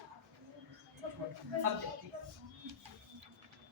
सब्जेक्ट,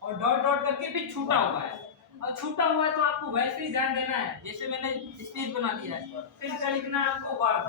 और डॉट डॉट करके भी छूटा हुआ है। और छूटा हुआ है तो आपको वैसे ही ध्यान देना है जैसे मैंने स्पेस बना दिया है। फिर क्या लिखना है आपको, वर्ब,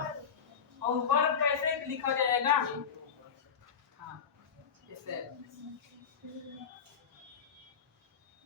और वर्ब कैसे लिखा जाएगा, हाँ जैसे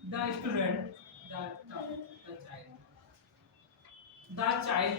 द स्टूडेंट, द चाइल्ड,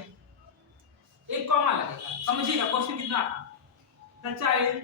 एक कॉमा लगेगा, समझिएगा क्वेश्चन कितना आता। The child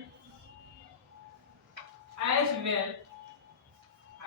as well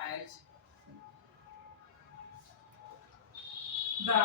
as the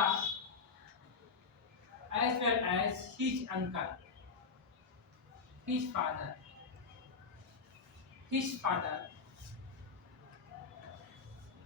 as well as his uncle, his father,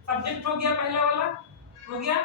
subject हो गया पहला वाला, हो गया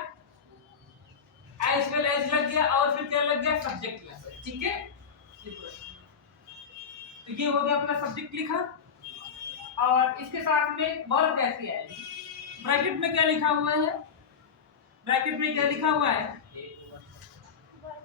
एज वेल एज लग गया, और फिर क्या लग गया, सब्जेक्ट लग गया। ठीक है, तो ये हो गया अपना सब्जेक्ट लिखा, और इसके साथ में वर्ब कैसे आएगी, ब्रैकेट में क्या लिखा हुआ है, ब्रैकेट में क्या लिखा हुआ है,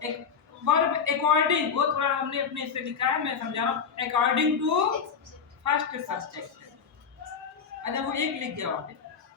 एक वर्ब अकॉर्डिंग, वो थोड़ा हमने अपने से लिखा है, मैं समझा रहा हूं, अकॉर्डिंग टू फर्स्ट सब्जेक्ट। अच्छा वो एक लिख गया वहां पे,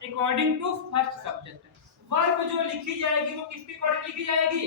according to first subject. Verb जो लिखी जाएगी वो किसके अकॉर्डिंग लिखी जाएगी,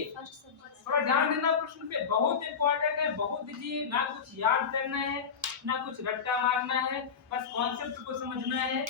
थोड़ा ध्यान देना प्रश्न पे, बहुत इंपॉर्टेंट है, बहुत जी, ना कुछ याद करना है ना कुछ रट्टा मारना है, बस कॉन्सेप्ट को समझना है।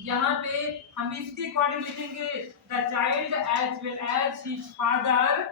यहाँ पे हम इसके अकॉर्डिंग लिखेंगे, the child as well as his father,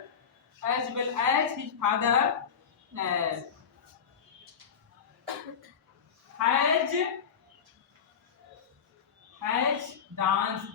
as well as his father has danced,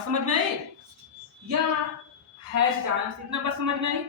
समझ में आई, या हैज डांस, इतना बस समझ में आई।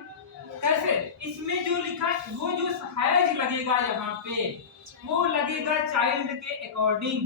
कैसे, इसमें जो लिखा है वो जो हैज लगेगा यहाँ पे वो लगेगा चाइल्ड के अकॉर्डिंग।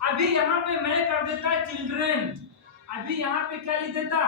अभी यहाँ पे मैं कर देता चिल्ड्रन, अभी यहाँ पे क्या लिख देता,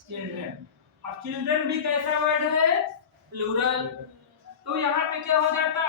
चिल्ड्रन, और चिल्ड्रन भी कैसा वर्ड है, प्लूरल, तो यहाँ पे क्या हो जाता,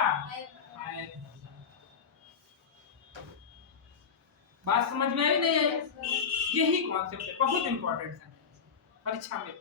बात समझ में आई नहीं है, यही कॉन्सेप्ट है, बहुत इंपॉर्टेंट है परीक्षा में।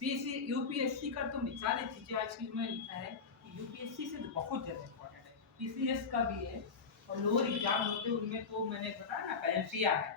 पीसी यूपीएससी का तो मिसाल चीजें आज की में लिखा है कि यूपीएससी से तो बहुत ज्यादा इंपॉर्टेंट है, पीसीएस का भी है, और लोअर एग्जाम होते हैं उनमें तो मैंने बताया ना पैनेसिया है,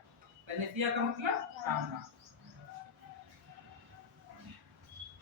पैनेसिया का मतलब सामना,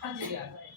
हर जगह आता है।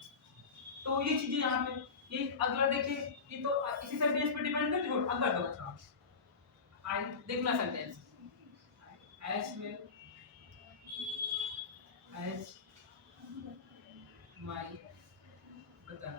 तो ये चीजें यहाँ पे, ये अगला देखिए, ये तो इसी सेंटेंस पे डिपेंड करती है। अगला दो अच्छा आई देखना sentence, as well as my brother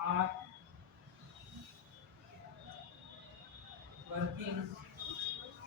are working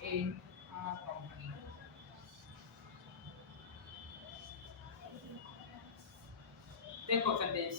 in a company। देखो सेंटेंस,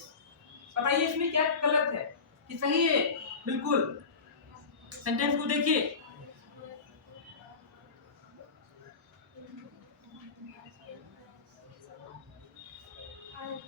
बताइए इसमें क्या गलत है कि सही है, बिल्कुल सेंटेंस को देखिए,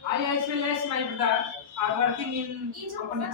I as well as my brother are working in company।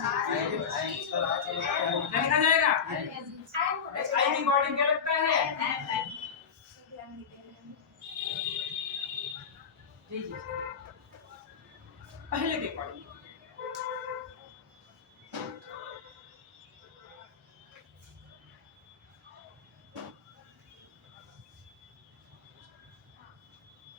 क्या लिखा जाएगा, आई के अकॉर्डिंग क्या लगता है, जी जी पहले के अकॉर्डिंग।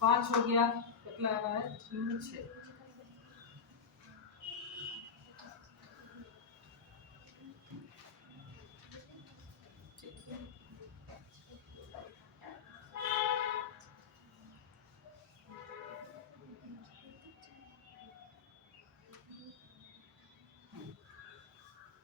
पांच हो गया, कितना आ रहा है, 6।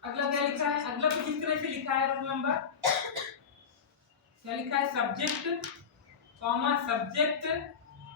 अगला क्या लिखा है, अगला कुछ इस तरह से लिखा है रोल नंबर, क्या लिखा है, सब्जेक्ट कॉमा सब्जेक्ट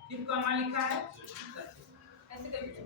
फिर कॉमा लिखा है ऐसे करके,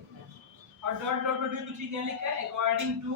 और डॉट डॉट डॉट कुछ क्या लिखा है, according to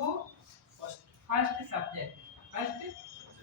first subject, first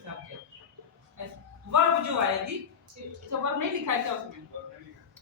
subject verb जो आएगी, तो वर्ब नहीं लिखा है क्या उसमें,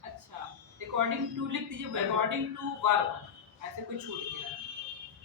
अच्छा अकॉर्डिंग टू लिख दीजिए, अकॉर्डिंग टू वर्ब, ऐसे कुछ छूट गया,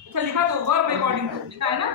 अच्छा लिखा तो वर्ब अकॉर्डिंग टू लिखा है ना,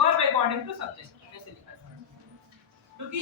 वर्ब अकॉर्डिंग टू सब्जेक्ट ऐसे लिखा है, क्योंकि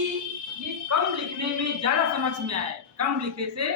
ये कम लिखने में ज्यादा समझ में आए, कम लिखे से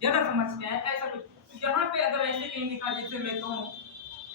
ज्यादा समझ में आए ऐसा कुछ, तो यहाँ पे अगर ऐसे कहीं लिखा जैसे मैं कहूँ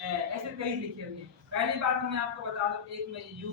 ऐसे कई लिखे हुए हैं, पहली बात मैं आपको बता दूं, एक में you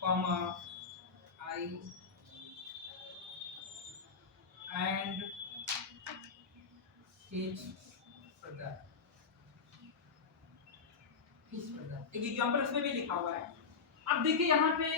comma I and his brother, एक एग्जांपल इसमें भी लिखा हुआ है। अब देखिए यहाँ पे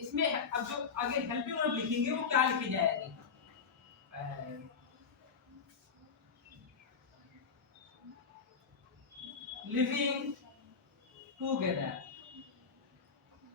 इसमें अब जो आगे हेल्पिंग वर्ब लिखेंगे वो क्या लिखी जाएगी, लिविंग टुगेदर,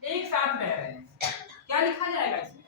एक साथ रह रहे हैं, क्या लिखा जाएगा इसमें,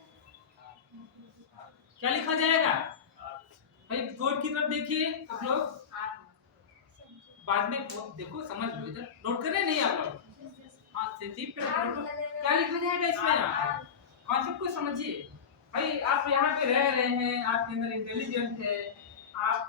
क्या लिखा जाएगा भाई, बोर्ड की तरफ देखिए आप लोग, बाद में देखो समझ लो, इधर नोट कर रहे नहीं आप लोग, हाँ सेंसिटिव पे क्या लिखा जाएगा इसमें, यहाँ कॉन्सेप्ट को समझिए भाई, आप यहाँ पे रह रहे हैं, आपके अंदर इंटेलिजेंट है, आप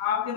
आपके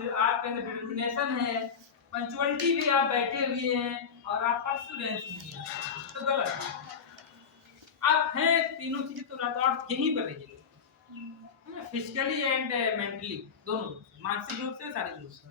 अंदर डिटर्मिनेशन है, पंचुअलिटी भी आप बैठे हुए हैं, और आप परसुरेंस भी है, तो गलत है, आप हैं तीनों चीजें, तो आप यहीं पर रहिए, फिजिकली एंड मेंटली दोनों, मानसिक रूप से शारीरिक रूप से,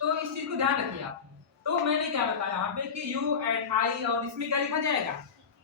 तो इस चीज को ध्यान रखिए आप। तो मैंने क्या बताया यहाँ पे कि यू एंड आई, और इसमें क्या लिखा जाएगा,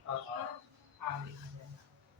आप लिखा जाएगा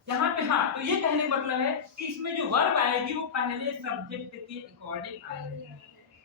यहाँ पे, हाँ तो ये कहने का मतलब है कि इसमें जो वर्ब आएगी वो पहले सब्जेक्ट के अकॉर्डिंग आएगी,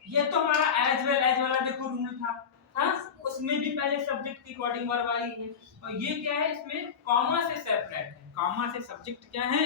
ये तो हमारा एज वेल एज वाला देखो रूल था, हाँ उसमें भी पहले सब्जेक्ट के अकॉर्डिंग वर्ब आई है, और ये क्या है इसमें कॉमा से सेपरेट है, कॉमा से सब्जेक्ट क्या है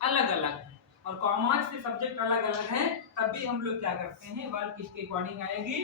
अलग अलग है, और कॉमा से सब्जेक्ट अलग अलग है, तभी हम लोग क्या करते हैं वर्ब किसके अकॉर्डिंग आएगी,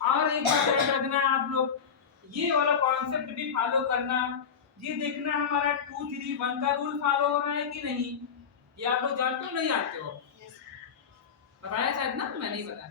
और एक बात याद रखना आप लोग, ये वाला कॉन्सेप्ट भी फॉलो करना, ये देखना हमारा 2 3 1 का रूल फॉलो हो रहा है कि नहीं, ये आप लोग जानते हो नहीं जानते हो, बताया शायद ना, मैं नहीं बताया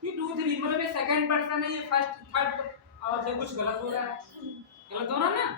कि 2 3 मतलब ये सेकंड पर्सन है, ये फर्स्ट थर्ड, और से कुछ गलत हो रहा है, गलत हो रहा है ना,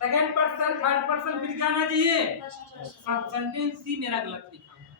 सेकंड पर्सन थर्ड पर्सन फिर क्या आना चाहिए, सेंटेंस ही मेरा गलत लिखा हुआ है,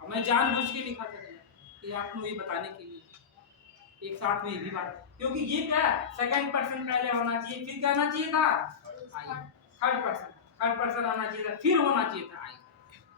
और मैं जानबूझ के लिखा था कि आपको ये बताने के लिए एक साथ में ये भी बात, क्योंकि ये क्या सेकंड पर्सन पहले होना चाहिए, फिर क्या आना चाहिए था आई, थर्ड पर्सन आना चाहिए था, फिर होना चाहिए था आई,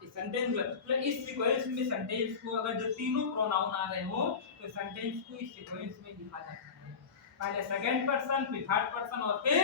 इस सेंटेंस मतलब इस सीक्वेंस में सेंटेंस को अगर जो तीनों प्रोनाउन आ रहे हो तो सेंटेंस को इस सीक्वेंस में लिखा जाता है, पहले सेकंड पर्सन फिर थर्ड पर्सन और फिर,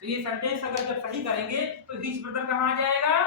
तो ये सेंटेंस अगर जब सही करेंगे तो हिज ब्रदर कहाँ आ जाएगा,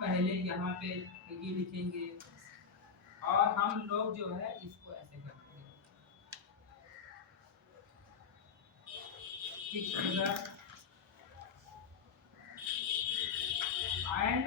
पहले यहाँ पे ये लिखेंगे, और हम लोग जो है इसको ऐसे करते हैं, हिज ब्रदर एंड,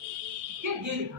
ठीक है ये लिखा,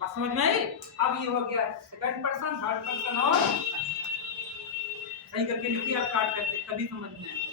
बात समझ में आई, अब ये हो गया सेकंड पर्सन थर्ड पर्सन, और सही करके लिखिए आप काट करके, तभी समझ में आएगा।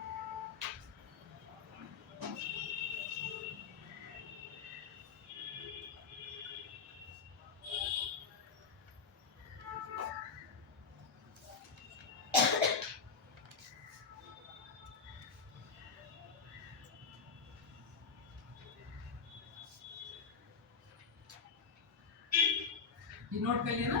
ये नोट कर लिया ना,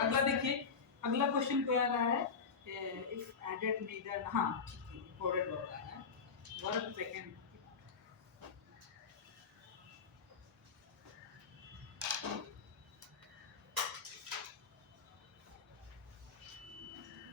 अगला देखिए, अगला क्वेश्चन क्या आ रहा है, इफ एडेड नीदर, हाँ कोडेड वर्ब है, वर्ब सेकंड,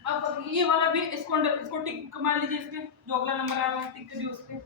अब ये वाला भी इसको टिक मान लीजिए, इसके जो अगला नंबर आ रहा है टिक कर दियो, उसके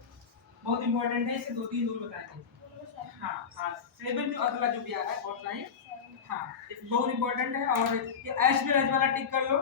बहुत इंपॉर्टेंट है, इसे 2 3 रूल बताएंगे, हाँ हाँ 7 जो अगला जो भी आ रहा है आउटलाइन, हाँ बहुत इंपॉर्टेंट है, और ये एज वेल एज वाला टिक कर लो,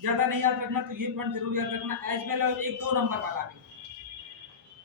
ज्यादा नहीं याद रखना तो ये पॉइंट जरूर याद रखना, एज वेल और 1 2 नंबर वाला भी,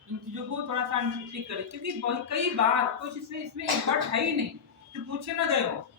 इन चीजों को थोड़ा सा टिक करें, क्योंकि बहुत कई बार कुछ इसमें इसमें एक वर्ड है ही नहीं तो पूछे ना गए हो।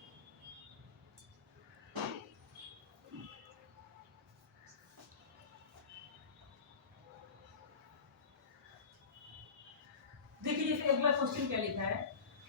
देखिए जैसे अगला क्वेश्चन क्या लिखा है,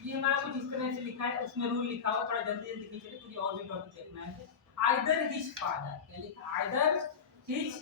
ये हमारा कुछ इस तरह से लिखा है, उसमें रूल लिखा हुआ, थोड़ा जल्दी जल्दी लिखिए चलिए, क्योंकि और भी टॉपिक देखना है। आइदर हिज फादर, क्या लिखा, आइदर हिज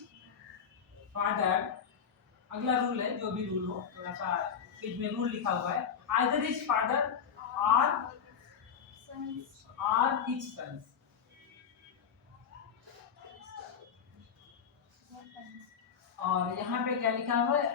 फादर, अगला रूल है, जो भी रूल हो, थोड़ा सा पेज में रूल लिखा हुआ है, आइदर हिज फादर और हिज सन्स। और यहाँ पे क्या लिखा हुआ है,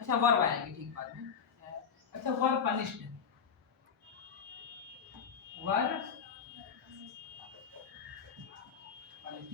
अच्छा वर्ब आएंगे ठीक बाद में। अच्छा वर्ब पनिश्ड, वर्ब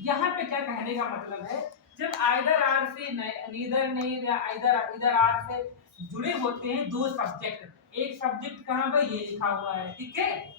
यहाँ पे क्या कहने का मतलब है, जब आइदर आर से नीदर नहीं या आइदर इधर आर से जुड़े होते हैं दो सब्जेक्ट, एक सब्जेक्ट कहाँ पर ये लिखा हुआ है, ठीक है,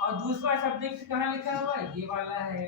और दूसरा सब्जेक्ट कहाँ लिखा हुआ है, ये वाला है,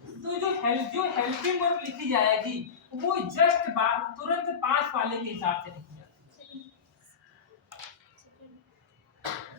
तो जो हेल्पिंग वर्ब लिखी जाएगी वो जस्ट तुरंत पास वाले के हिसाब से लिखी जाती है।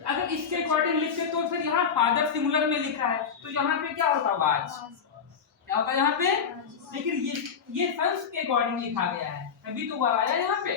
अगर इसके अकॉर्डिंग लिखते तो फिर यहाँ फादर सिंगुलर में लिखा है तो यहाँ पे क्या होता है, आज क्या होता है यहाँ पे, लेकिन ये सन्स के अकॉर्डिंग लिखा गया है तभी तो वर्ब आया यहाँ पे।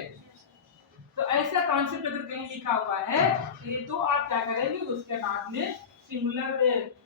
तो ऐसा कॉन्सेप्ट अगर कहीं लिखा हुआ है तो आप क्या करेंगे, उसके बाद में सिंगुलर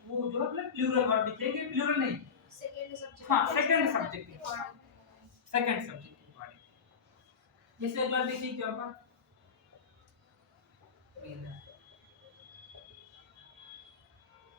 वो जो मतलब प्लूरल वर्ब लिखेंगे, प्लूरल नहीं, हाँ सेकंड सब्जेक्ट के अकॉर्डिंग। जैसे अगला देखिए एग्जांपल,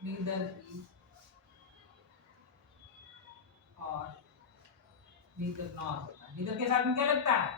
नीदर ही और नीदर नॉट, नीदर के साथ में क्या लगता है,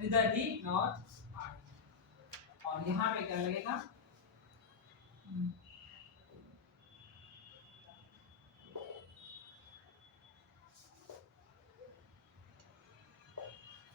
नीदर ही नॉट, और यहाँ पे क्या लगेगा,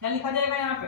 क्या लिखा जाएगा यहाँ पे,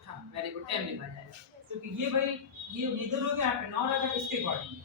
हाँ वेरी गुड, एम लिखा जाएगा, क्योंकि ये भाई ये नीदर हो गया, यहाँ पे नॉट अगर इसके अकॉर्डिंग।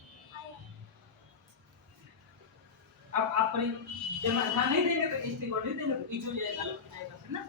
अब आप जब ध्यान नहीं देंगे तो इसके अकॉर्डिंग देंगे तो इच हो जाएगा, गलत आएगा है ना,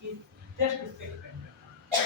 कि जस्ट इसके डिपेंड करता है।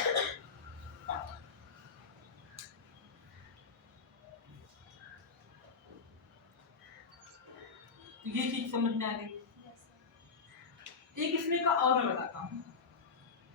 तो ये चीज समझ में आ गई। एक इसमें का और मैं बताता हूँ,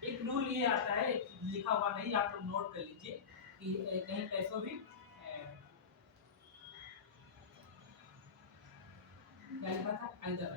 एक रूल ये आता है, लिखा हुआ नहीं, आप लोग नोट कर लीजिए कि कहीं पैसों भी क्या लिखा था, आइदर ऑफ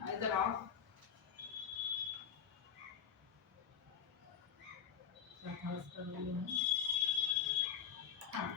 आइदर ऑफ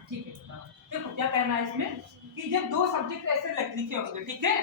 ठीक है। देखो क्या कहना है इसमें कि जब दो सब्जेक्ट ऐसे लिखे होंगे, ठीक है,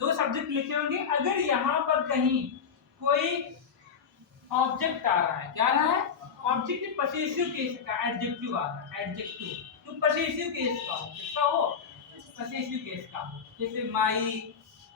दो सब्जेक्ट लिखे होंगे, अगर यहाँ पर कहीं कोई ऑब्जेक्ट आ रहा है, क्या आ रहा है, ऑब्जेक्ट पसेसिव केस का एडजेक्टिव आ रहा है, एडजेक्टिव तो पसेसिव केस का हो, किसका हो, पसेसिव केस का हो, जैसे माई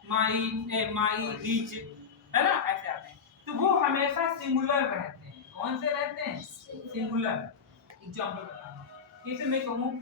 रीच है ना, ऐसे आते हैं, तो वो हमेशा सिंगुलर रहते हैं। कौन से रहते हैं, सिंगुलर। एग्जांपल बता रहा हूं, जैसे मैं कहूं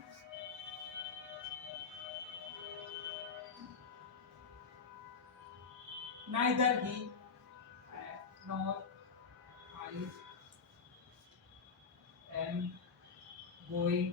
neither he nor I am going,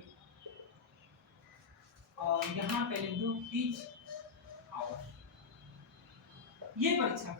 और यहाँ पे लिख दो each hour, ये परीक्षा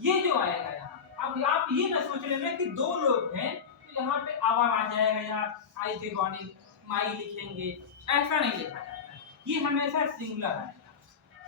ये जो आएगा यहाँ, अब आप ये ना सोच लेना कि दो लोग हैं तो यहाँ पे आवर आ जाएगा, यहाँ आई के अकॉर्डिंग माई लिखेंगे, ऐसा नहीं लिखा जाता है, ये हमेशा सिंगुलर आएगा,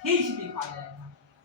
हिज लिखा जाएगा,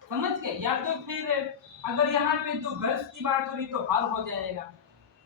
समझ गए। या तो फिर अगर यहाँ पे तो गर्ल्स की बात हो रही तो हर हो जाएगा,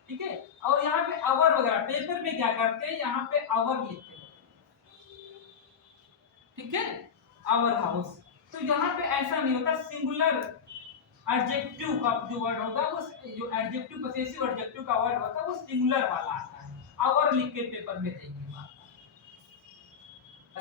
ठीक है, और यहाँ पे आवर वगैरह पेपर में क्या करते हैं, यहाँ पे आवर लिखते हैं, ठीक है, आवर हाउस, तो यहाँ पे ऐसा नहीं होता, सिंगुलर एडजेक्टिव का जो वर्ड होगा वो, जो एडजेक्टिव पसेसिव एडजेक्टिव का वर्ड होता है वो सिंगुलर वाला आता है, आवर लिख के पेपर में देंगे,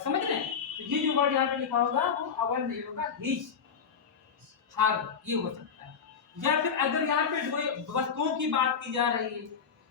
समझ रहे हैं। तो ये जो वर्ड यहाँ पे लिखा होगा वो आवर नहीं होगा, हिज, हर, ये हो सकता है। या फिर अगर यहाँ पे कोई वस्तुओं की बात की जा रही है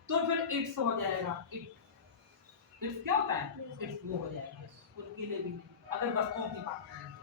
तो फिर इट्स हो जाएगा, इट्स क्या होता है, इट्स वो हो जाएगा। उनके लिए भी अगर वस्तुओं की बात करें तो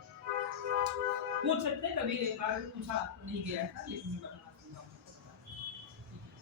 पूछ सकते हैं, कभी एक बार पूछा नहीं गया था, लेकिन मैं बताना चाहूंगा।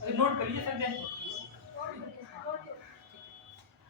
अगर नोट कर लीजिए सेंटेंस नोट कीजिए।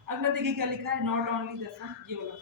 अगला देखिए क्या लिखा है, नॉट ओनली जैसा ये वाला,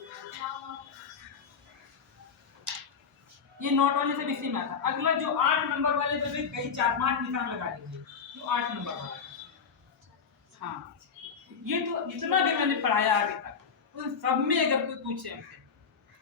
ये नॉट ओनली से भी में था। अगला जो 8 नंबर वाले पे भी कई 4-5 निशान लगा लीजिए, जो 8 नंबर वाला। हाँ, ये तो जितना भी मैंने पढ़ाया अभी तक उन सब में अगर कोई पूछे हमसे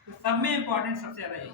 तो सब में इंपॉर्टेंट सबसे ज्यादा यही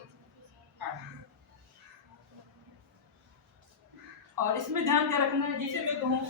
8 नंबर। और इसमें ध्यान क्या रखना है, जैसे मैं कहूँ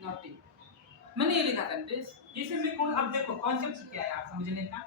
नॉटी, मैंने ये लिखा सेंटेंस, जैसे मैं कहूँ, अब देखो कॉन्सेप्ट क्या है आप समझने का,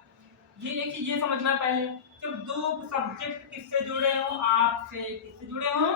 ये एक चीज ये समझना पहले, जब दो सब्जेक्ट किससे जुड़े हो, आपसे, किससे जुड़े हो,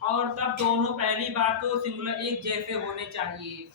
और तब दोनों पहली बात तो सिंगुलर एक जैसे होने चाहिए।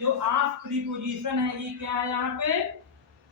जो आप प्रीपोजिशन है ये क्या है, यहाँ पे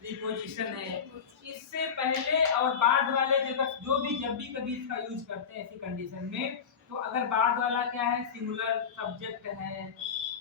प्रीपोजिशन है। इससे पहले और बाद वाले जगह जो भी जब भी कभी इसका यूज करते हैं ऐसी कंडीशन में, तो अगर बाद वाला क्या है, सिंगुलर सब्जेक्ट है,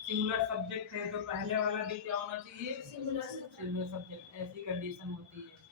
सिंगुलर सब्जेक्ट है तो पहले वाला भी क्या होना चाहिए, सिंगुलर सब्जेक्ट। ऐसी कंडीशन होती है।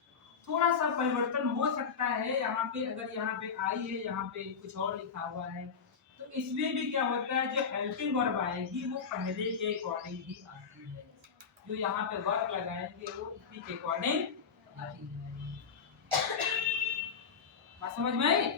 थोड़ा सा परिवर्तन हो सकता है यहाँ पे, अगर यहाँ पे आई है, यहाँ पे कुछ और लिखा हुआ है, तो इसमें भी क्या होता है, जो हेल्पिंग वर्ब आएगी वो पहले के अकॉर्डिंग ही आती है। जो यहाँ पे वर्ब लगाएंगे वो इसी के अकॉर्डिंग आती है। बात समझ में आई?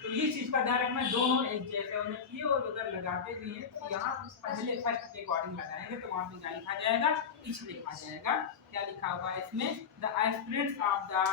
तो ये चीज का ध्यान रखना, दोनों एक जैसे होने चाहिए, और अगर लगाते भी हैं तो यहाँ पहले फर्स्ट के अकॉर्डिंग लगाएंगे तो वहाँ पे क्या लिखा जाएगा, इच लिखा जाएगा। क्या लिखा हुआ है इसमें, the aspirants of the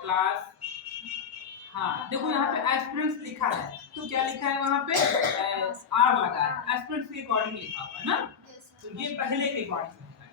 class. हाँ देखो यहाँ पे एस्पिरेंट्स लिखा है, तो क्या लिखा है वहाँ पे, आर लगा है, एस्पिरेंट्स के अकॉर्डिंग लिखा हुआ है ना, तो ये पहले के अकॉर्डिंग लिखा है।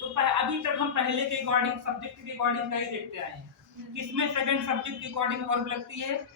तो अभी तक हम पहले के अकॉर्डिंग, सब्जेक्ट के अकॉर्डिंग क्या ही देखते आए हैं, किसमें सेकंड सब्जेक्ट के अकॉर्डिंग वर्ब लगती है,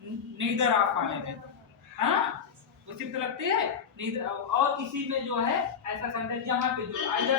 नीदर ऑफ वाले में, हाँ उसी तो लगती है नीदर। और किसी में जो है ऐसा सेंटेंस यहाँ पे जो आइदर,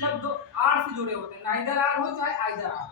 जब दो आर से जुड़े होते हैं, नाइदर आर हो चाहे आइदर आर,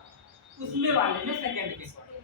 उसमें वाले में सेकंड के अकॉर्डिंग,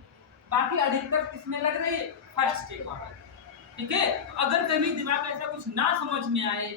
बाकी अधिकतर किसमें लग रही है, फर्स्ट के अकॉर्डिंग। ठीक है, तो अगर कभी दिमाग में ऐसा कुछ ना समझ में आए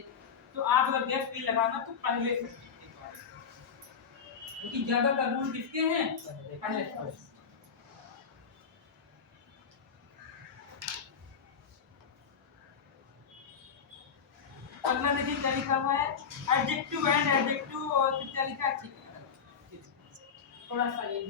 तो आप अगर गेस भी लगाना तो पहले से, क्योंकि ज्यादातर रूल किसके हैं, पहले फर्स्ट। अगला देखिए क्या लिखा हुआ है, एडजेक्टिव एंड एडजेक्टिव, और फिर क्या लिखा है, ठीक थोड़ा सा ये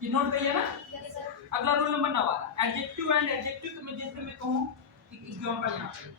भी नोट करिए ना। अगला रूल नंबर 9 आ रहा है, एडजेक्टिव एंड एडजेक्टिव। तो मैं जैसे मैं कहूं, एक एग्जांपल यहाँ पे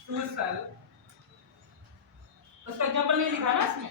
सोशल, उसका एग्जांपल नहीं लिखा ना इसमें,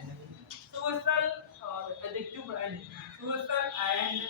सोशल और एडजेक्टिव एंड सोशल एंड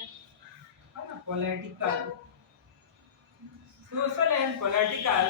है ना political, social and political,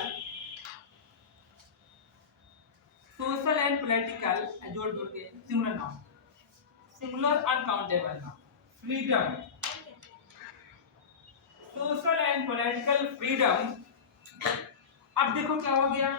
social and political जोड़ जोड़ के singular noun, singular uncountable noun, freedom, social and political freedom. अब देखो क्या हो गया,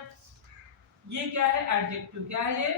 ये क्या है, एडजेक्टिव, क्या है ये,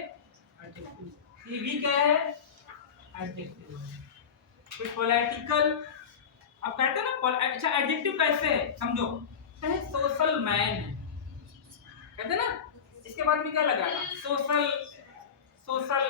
एडजेक्टिव, ये भी क्या है, एडजेक्टिव। फिर पॉलिटिकल, अब कहते हैं ना, अच्छा एडजेक्टिव कैसे है समझो, चाहे सोशल मैन कहते हैं ना, इसके बाद में क्या लगाना, सोशल, सोशल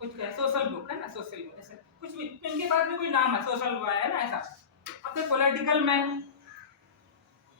कुछ क्या, सोशल बुक है ना, सोशल बुक ऐसे कुछ भी, इनके बाद में कोई नाम है, सोशल बॉय है ना ऐसा। अब तो पॉलिटिकल मैन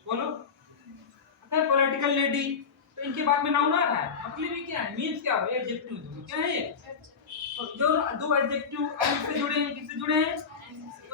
बोलो, अब पॉलिटिकल लेडी, तो इनके बाद में नाउन आ रहा है, मतलब क्या है, मींस क्या है, एडजेक्टिव क्या है ये, तो जो दो एडजेक्टिव से जुड़े हैं, किससे जुड़े हैं,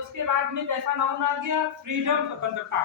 उसके बाद में कैसा नाउन आ गया, फ्रीडम, स्वतंत्रता।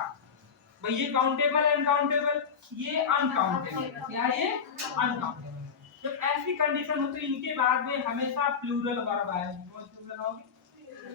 भाई ये काउंटेबल है, अनकाउंटेबल, ये अनकाउंटेबल, क्या है ये, अनकाउंटेबल। तो ऐसी कंडीशन हो तो इनके बाद में हमेशा प्लूरल वर्ब आएगा। कौन से लगाओगे?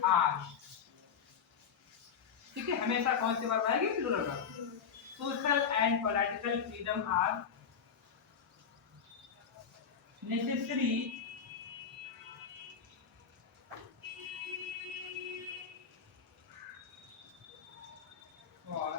आर। ठीक है, हमेशा कौन से वर्ब आएंगे? Plural verb. Social and political freedom are necessary for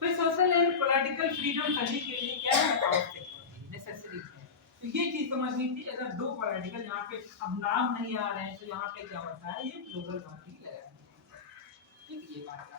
तो सोशल एंड पॉलिटिकल फ्रीडम सभी के लिए क्या है? आवश्यक होती है, नेसेसरी है। तो ये चीज समझनी थी। अगर दो पॉलिटिकल यहाँ पे अब नाम नहीं आ रहे हैं तो यहाँ पे क्या होता है? ये प्लूरल वर्ब ही लगाएंगे। ठीक, ये बात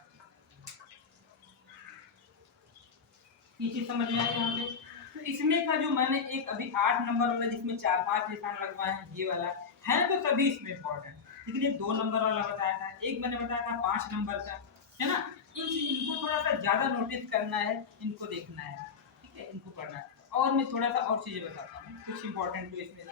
ये चीज समझ में आई यहाँ पे। तो इसमें का जो मैंने एक अभी 8 नंबर वाला जिसमें 4-5 निशान लगवाए हैं, ये वाला है तो सभी इसमें इंपॉर्टेंट, लेकिन ये 2 नंबर वाला बताया था, एक मैंने बताया था 5 नंबर का, है ना। इनको थोड़ा सा ज्यादा नोटिस करना है, इनको देखना है, ठीक है, इनको पढ़ना है। और मैं थोड़ा सा और चीजें बताता हूँ कुछ इंपॉर्टेंट जो इसमें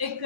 एक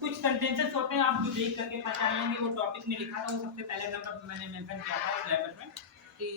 कुछ सेंटेंसेस होते हैं, आप जो देख करके पहचान लेंगे। वो टॉपिक में लिखा था, वो सबसे पहले नंबर मैंने मेंशन किया था उस लेवल में कि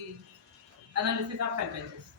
एनालिसिस ऑफ सेंटेंसेस।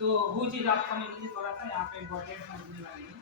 तो वो चीज आप समझ लीजिए, थोड़ा सा यहाँ पे इंपॉर्टेंट समझने वाली है।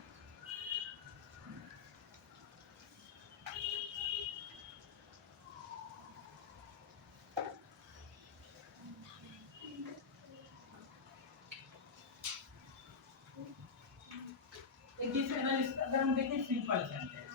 एक चीज एनालिसिस अगर हम देखें, simple sentence,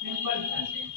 simple sentence,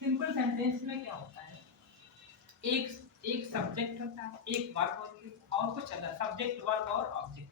simple sentence में क्या होता है? एक एक सब्जेक्ट होता है, एक वर्ब होती है और कुछ अदर सब्जेक्ट वर्ब और ऑब्जेक्ट,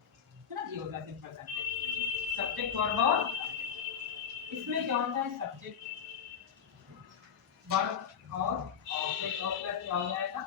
है ना। ये होता है सिंपल सेंटेंस, सब्जेक्ट वर्ब और ऑब्जेक्ट। इसमें क्या होता है? सब्जेक्ट वर्ब और ऑब्जेक्ट और प्लस क्या हो जाएगा?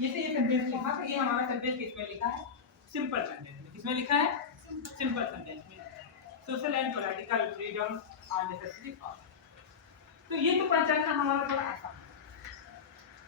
जैसे ये सेंटेंस लिखा तो ये हमारा सेंटेंस किसमें लिखा है? सिंपल सेंटेंस में। किसमें लिखा है? सिंपल सेंटेंस में। Social and political freedom are necessary for. तो ये तो पहचानना हमारा थोड़ा आसान है,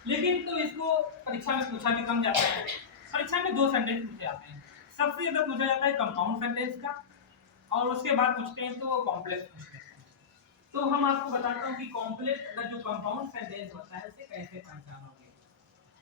लेकिन तो इसको परीक्षा में पूछा भी कम जाता है। परीक्षा में 2 सेंटेंस पूछे जाते हैं, सबसे ज्यादा पूछा जाता है कंपाउंड सेंटेंस का, और उसके बाद पूछते हैं तो कॉम्प्लेक्स पूछते हैं। तो हम आपको बताता हूँ कि कॉम्प्लेक्स अगर जो कंपाउंड सेंटेंस होता है उसे कैसे पहचानोगे।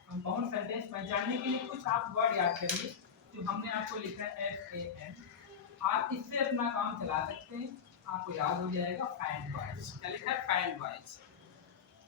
कंपाउंड सेंटेंस पहचानने के लिए कुछ आप वर्ड याद करिए जो हमने आपको लिखा है FAN। आप इससे अपना काम चला सकते हैं, आपको याद हो जाएगा। फैन बॉयज, क्या लिखा है? Fan boys.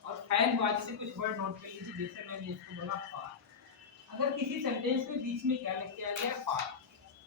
और फैन बॉयज से कुछ वर्ड नोट कर लीजिए, जैसे मैंने इसको बोला फॉर। अगर किसी सेंटेंस में बीच में क्या लिख दिया गया? फॉर,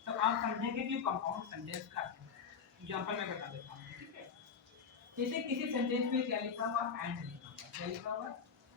तो आप समझेंगे कि कंपाउंड सेंटेंस का एग्जांपल मैं बता देता हूँ, ठीक है। जैसे किसी सेंटेंस में क्या लिखा हुआ? एंड लिखा हुआ। क्या लिखा हुआ?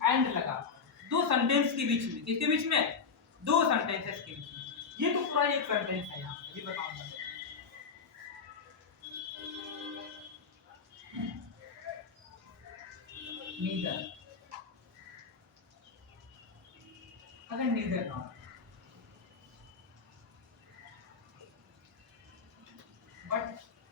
एंड लगा 2 सेंटेंस के बीच में। किसके बीच में? 2 सेंटेंसेस के बीच में। ये तो पूरा एक सेंटेंस है, यहाँ पे भी बताऊंगा। नीदर, अगर नीदर नॉट, बट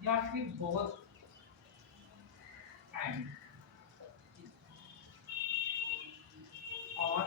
या फिर बोथ एंड, और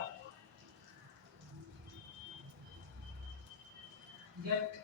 yet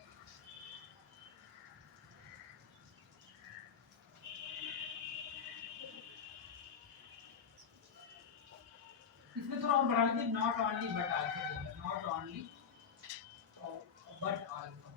इसमें थोड़ा और बढ़ा लीजिए, not only but also, not only but also.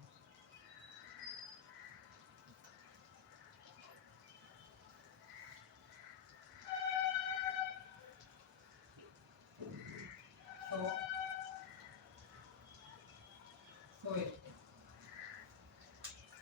तो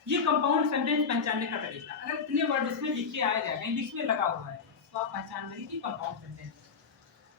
ये कंपाउंड सेंटेंस पहचानने का तरीका। अगर इतने वर्ड इसमें लिखे आए जाए, कहीं बीच में लगा हुआ है, तो आप पहचान लेंगे कि कंपाउंड सेंटेंस।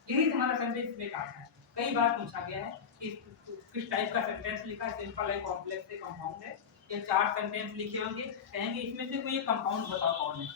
यही हमारा सेंटेंस में आता है। कई बार पूछा गया है कि किस टाइप का सेंटेंस लिखा है, सिंपल है, कॉम्प्लेक्स है, कंपाउंड है। ये 4 सेंटेंस लिखे होंगे, कहेंगे इसमें से कोई एक कंपाउंड बताओ कौन है।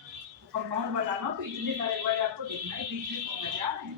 तो कंपाउंड बताना तो इतने सारे वर्ड आपको देखना है, बीच में कौन लगे आ रहे हैं।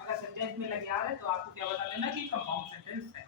अगर सेंटेंस में लगे आ रहे हैं तो आपको क्या बता देना कि कंपाउंड सेंटेंस है।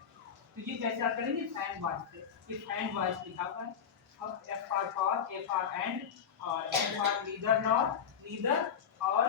तो ये कैसे आप करेंगे? फैन वॉइस से। ये फैन वॉइस लिखा हुआ है, अब F for, A for and, और N for neither nor, neither, और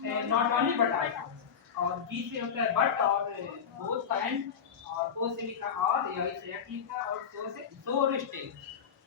नॉट ओनली बट आल्सो, और B से होता है बट और बोथ एंड, और ओ से लिखा और, या इसे एक लिखा और सो से डोर स्टेज।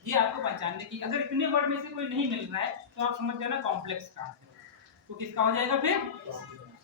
ये आपको पहचानने की, अगर इतने वर्ड में से कोई नहीं मिल रहा है तो आप समझ जाना कॉम्प्लेक्स का है। तो किसका हो जाएगा फिर?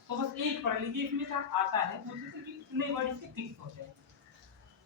तो बस एक पढ़ लीजिए, इसमें क्या आता है बोलते थे कि इतने वर्ड इसके फिक्स हो जाए।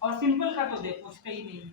और सिंपल का तो देखो उसका ही नहीं,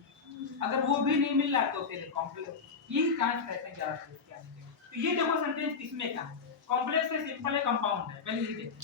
अगर वो भी नहीं मिल रहा तो फिर कॉम्प्लेक्स। ये चांस रहता है ज्यादा से क्या है। तो ये देखो सेंटेंस किसमें का है, कॉम्प्लेक्स है, सिंपल है, कंपाउंड है। पहले ये देखिए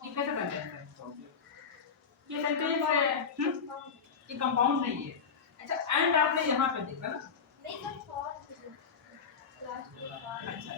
ये कैसा सेंटेंस है, ये सेंटेंस है ये कंपाउंड नहीं है। अच्छा एंड आपने यहाँ पे देखा ना, नहीं सर फॉल्स अच्छा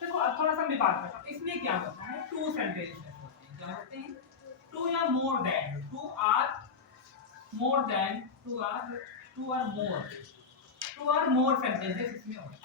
देखो अब थोड़ा सा मैं बात करता हूँ, इसमें क्या होता है, टू सेंटेंसेस होते हैं, क्या होते हैं, टू या more than, two or more than, two or more sentences इसमें होते हैं,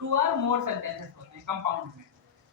टू आर मोर सेंटेंसेस होते हैं कंपाउंड में।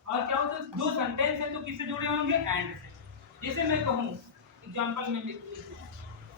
और क्या होता है, दो सेंटेंस है तो किससे जुड़े होंगे, एंड से। जैसे मैं कहूँ एग्जांपल में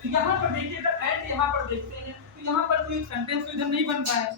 तो यहाँ पर देखिए अगर एंड यहाँ पर देखते हैं तो यहाँ पर कोई सेंटेंस तो इधर नहीं बन रहा है,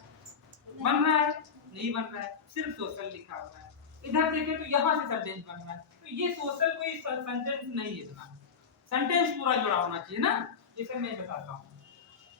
बन रहा है नहीं बन रहा है, सिर्फ सोशल लिखा हुआ है। इधर देखें तो यहाँ से सेंटेंस बन रहा है, तो ये सोशल कोई सेंटेंस नहीं है, इतना सेंटेंस पूरा जुड़ा होना चाहिए ना, जैसे मैं बताता हूँ।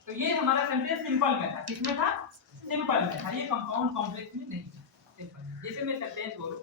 तो ये हमारा सेंटेंस सिंपल में था, किसमें था, सिंपल में था, ये कंपाउंड कॉम्प्लेक्स में नहीं था, सिंपल में। जैसे मैं सेंटेंस बोलूं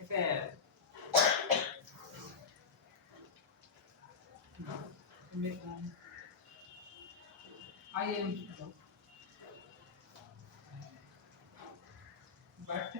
जैसे I am but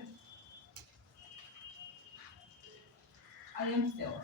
I am sure.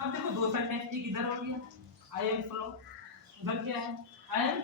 अब देखो दो सेंटेंस, एक इधर हो गया आई एम स्लो, उधर क्या है आई एम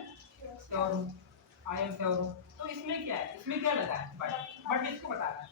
श्योर हूँ, आई एम श्योर हूँ। तो इसमें क्या है, इसमें क्या लगा है बट इसको बता रहा है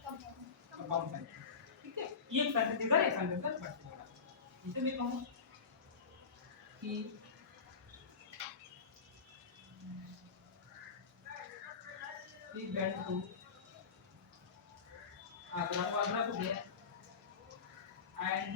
कंपाउंड सेंटेंस, ठीक है। ये एक सेंटेंस इधर, एक सेंटेंस इधर, बट से लगा। इसे मैं कहूँ कि he went to आगरा को गया and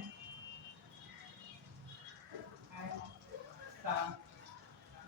saw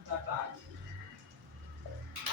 the Taj।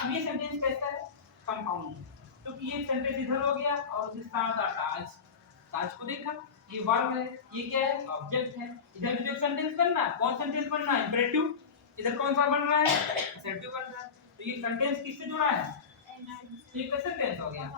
अब ये सेंटेंस कैसा है, कंपाउंड, क्योंकि ये सेंटेंस इधर हो गया और उसे saw the Taj, ताज को देखा, ये वर्ब है, ये क्या है, ऑब्जेक्ट है। इधर भी जो सेंटेंस बनना है, कौन सेंटेंस बनना है, इंपरेटिव। इधर कौन सा बन रहा है, असर्टिव बन रहा है। तो ये सेंटेंस किससे जुड़ा है, तो ये कैसा सेंटेंस हो गया,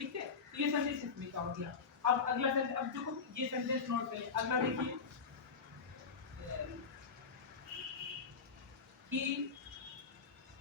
ठीक है। तो ये सेंटेंस इसमें का हो गया। अब अगला सेंटेंस, अब देखो ये सेंटेंस नोट करिए, अगला देखिए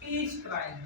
he is crying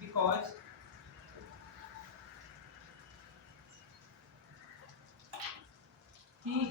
because he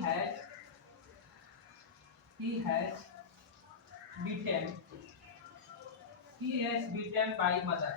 has beaten by mother।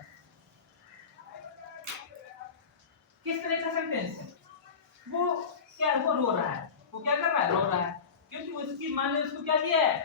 किस तरह का सेंटेंस है, वो क्या है, वो रो रहा है, वो क्या कर रहा है, रो रहा है, क्योंकि उसकी माँ ने उसको क्या किया है,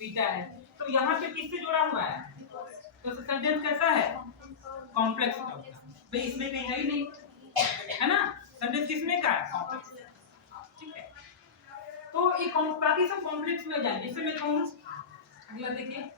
पीटा है। तो यहाँ पे किससे जुड़ा हुआ है, तो सेंटेंस कैसा है, कॉम्प्लेक्स का होगा भाई, इसमें कहीं है ही नहीं, है ना, सेंटेंस किसमें का है, कॉम्प्लेक्स, ठीक है। तो ये बाकी सब कॉम्प्लेक्स में जाएंगे। जैसे मैं कहूँ अगला देखिए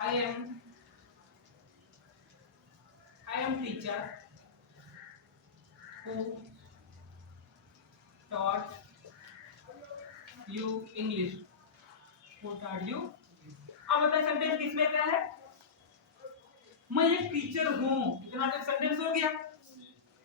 I am teacher who taught you English, अब बताइए सेंटेंस किसमें क्या है, मैं एक टीचर हूँ, इतना तक सेंटेंस हो गया।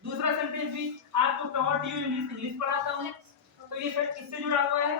दूसरा सेंटेंस भी आपको टॉट यू इंग्लिश पढ़ाता हूँ, तो ये सब किससे जुड़ा हुआ है,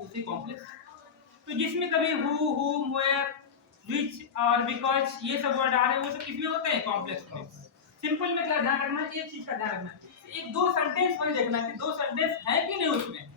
उसी कॉम्प्लेक्स। तो जिसमें कभी who where which और because ये सब वर्ड आ रहे हैं, वो सब किसमें होते हैं, कॉम्प्लेक्स में। सिंपल में क्या ध्यान रखना, एक चीज का ध्यान रखना, एक दो सेंटेंस में देखना कि दो सेंटेंस है कि नहीं उसमें।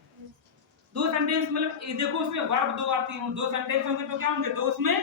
दो सेंटेंस मतलब देखो उसमें वर्ब दो आती हैं, दो सेंटेंस होंगे तो क्या होंगे, दो उसमें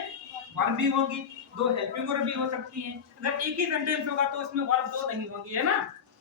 वर्ब भी होगी, दो हेल्पिंग वर्ब भी हो सकती हैं। अगर एक ही सेंटेंस होगा तो उसमें वर्ब दो नहीं होगी, है ना।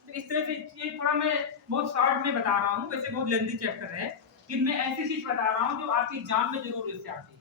तो इस तरह से ये थोड़ा मैं बहुत शॉर्ट में बता रहा हूँ, वैसे बहुत लेंथी चैप्टर है, कि मैं ऐसी चीज बता रहा हूँ जो आपकी एग्जाम में जरूर इससे आती है,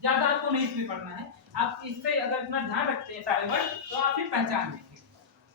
ज्यादा आपको नहीं इसमें पढ़ना है। आप इससे अगर इतना ध्यान रखते हैं सारे वर्ड तो आप ही पहचान लेंगे,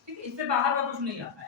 ठीक है, इससे बाहर का कुछ नहीं आता है।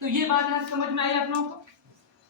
तो ये बात यहाँ समझ में आई आप लोगों को,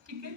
ठीक है।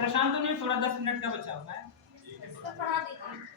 प्रशांत ने थोड़ा 10 मिनट का बचा हुआ है सर पढ़ा दीजिए।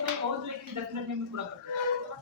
तो और, लेकिन 10 मिनट में मैं पूरा कर दूंगा।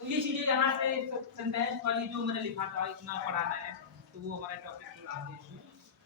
तो ये चीजें यहाँ से सेंटेंस वाली जो मैंने लिखा था इतना पढ़ाना है, तो वो हमारा टॉपिक पूरा आगे है।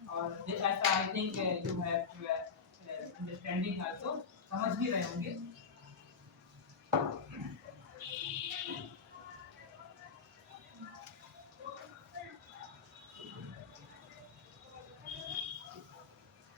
और ऐसा I think you have understanding also, समझ भी रहे होंगे।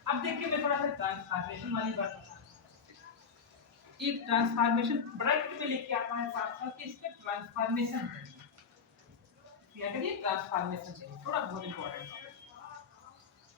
अब देखिए मैं थोड़ा सा ट्रांसफॉर्मेशन वाली बात बताऊं। एक ट्रांसफॉर्मेशन ब्रैकेट में लिख के आता है साथ साथ कि इसका ट्रांसफॉर्मेशन क्या करिए, ट्रांसफॉर्मेशन थोड़ा बहुत इंपॉर्टेंट है।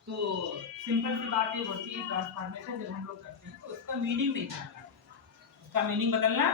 तो सिंपल सी बात ये होती है, ट्रांसफॉर्मेशन जब हम लोग करते हैं तो उसका मीनिंग नहीं बदलना, उसका मीनिंग बदलना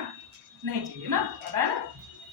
नहीं चाहिए ना, पता है ना।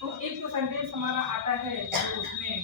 तो एक तो सेंटेंस हमारा आता है जो उसमें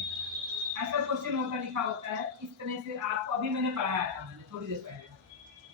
ऐसा क्वेश्चन होता लिखा होता है इस तरह से, आपको अभी मैंने पढ़ाया था मैंने थोड़ी देर पहले,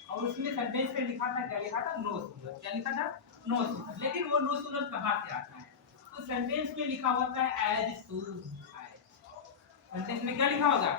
और उसमें सेंटेंस पे लिखा था, क्या लिखा था, नो सूनर। क्या लिखा था, नो सूनर। लेकिन वो नो सूनर कहाँ से आता है, तो सेंटेंस में लिखा होता है एज सून एज। सेंटेंस में क्या लिखा होगा,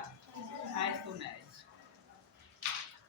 एज सून एज।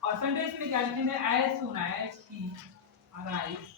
और सेंटेंस में क्या लिखेंगे, as soon as he arrives,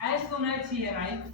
as soon as he arrives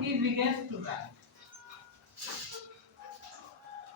he begins to write,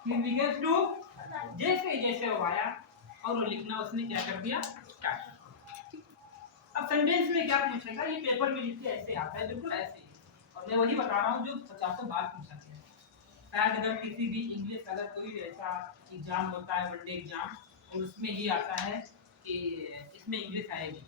he begins to, जैसे जैसे वो आया और वो लिखना उसने क्या कर दिया, स्टार्ट। अब सेंटेंस में क्या पूछेगा, ये पेपर में लिखते ऐसे आता है, बिल्कुल ऐसे ही, और मैं वही बता रहा हूँ जो 50 बार पूछा गया है। शायद अगर किसी भी इंग्लिश, अगर कोई ऐसा एग्जाम होता है वनडे एग्जाम, और उसमें ये आता है कि इसमें इंग्लिश आएगी,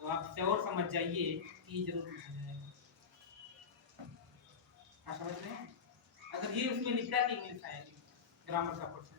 तो आप श्योर समझ जाइए कि जरूर पूछा जाएगा। क्या समझ रहे हैं, अगर ये उसमें लिखा है कि इंग्लिश आएगी, ग्रामर का क्वेश्चन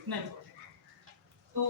इतना इंपॉर्टेंट है। तो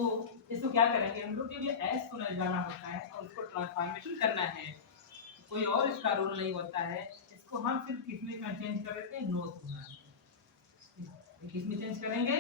इसको क्या करेंगे हम लोग, ये एस सुना जाना होता है और उसको ट्रांसफॉर्मेशन करना है, कोई और इसका रूल नहीं होता है। इसको हम सिर्फ किसमें चेंज कर देते हैं, नो सुना, किसमें चेंज करेंगे,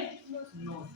नो।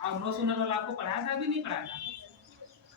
और नो सुनर वाला आपको पढ़ाया था, अभी नहीं पढ़ाया था,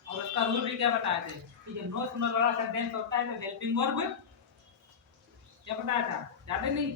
और उसका रूल भी क्या बताए थे कि जब नो सुनर वाला सेंटेंस होता है तो हेल्पिंग वर्ब क्या बताया था, याद है नहीं,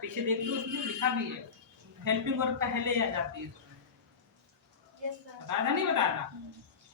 पीछे देख लो उसमें लिखा भी है, हेल्पिंग वर्ब पहले आ जाती है, बताया था नहीं बताया था,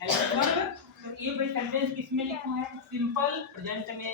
हेल्पिंग वर्ब। तो ये भाई सेंटेंस किसमें लिखा है, सिंपल प्रेजेंट में।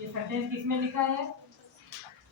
ये सेंटेंस किसमें लिखा है,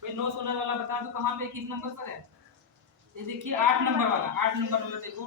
भाई नो सुनर वाला बता दो कहाँ पे, किस नंबर पर है, ये देखिए 8 नंबर वाला, 8 नंबर वाला देखो,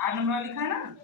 8 नंबर वाला लिखा है ना,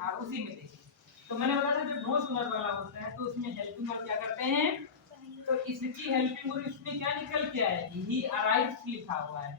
हाँ उसी में देखिए। तो मैंने बताया था जब नो सुनर वाला होता है तो उसमें हेल्पिंग वर्ब क्या करते हैं, तो इसकी हेल्पिंग वर्ब इसमें क्या निकल के आएगी, ही अराइव्स लिखा हुआ है,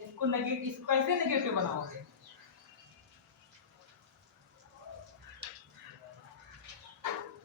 इसको नेगेटिव, इसको कैसे नेगेटिव बनाओगे,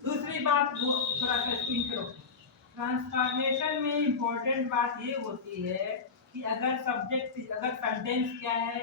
दूसरी बात थोड़ा सा स्क्रीन पे रखो। ट्रांसफॉर्मेशन में इंपॉर्टेंट बात ये होती है कि अगर सब्जेक्ट, अगर सेंटेंस क्या है,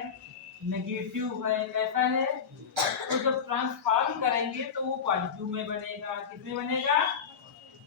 नेगेटिव है, कैसा है, तो जब ट्रांसफॉर्म करेंगे तो वो पॉजिटिव में बनेगा, किसमें बनेगा,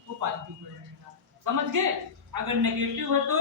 वो पॉजिटिव में बनेगा, समझ गए। अगर नेगेटिव है तो,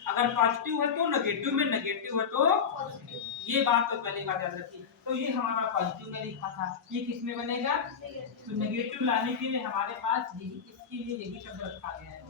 अगर पॉजिटिव है तो नेगेटिव में, नेगेटिव है तो, ये बात तो पहले बात याद रखिए। तो ये हमारा पॉजिटिव में लिखा था, ये किस में बनेगा, तो नेगेटिव लाने के लिए हमारे पास यही, इसके लिए यही शब्द रखा गया है,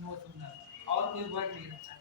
नो सुनर, और कोई वर्ड नहीं रखा है।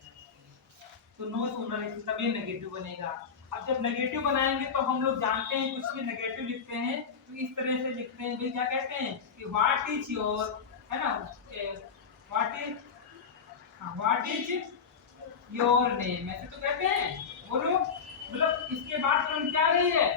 तो नो सुनर तभी नेगेटिव बनेगा। अब जब नेगेटिव बनाएंगे तो हम लोग जानते हैं कुछ भी नेगेटिव लिखते हैं तो इस तरह से लिखते हैं, भाई क्या कहते हैं कि व्हाट इज योर, है ना, व्हाट इज योर नेम, ऐसे तो कहते हैं, बोलो, मतलब इसके बाद तुरंत क्या रही है,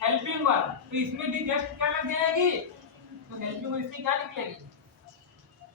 हेल्पिंग वर्ब, तो इसमें भी जस्ट क्या लग जाएगी, तो हेल्पिंग वर्ब इसमें क्या निकलेगी,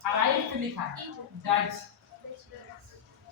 अराइव से लिखा है, डच,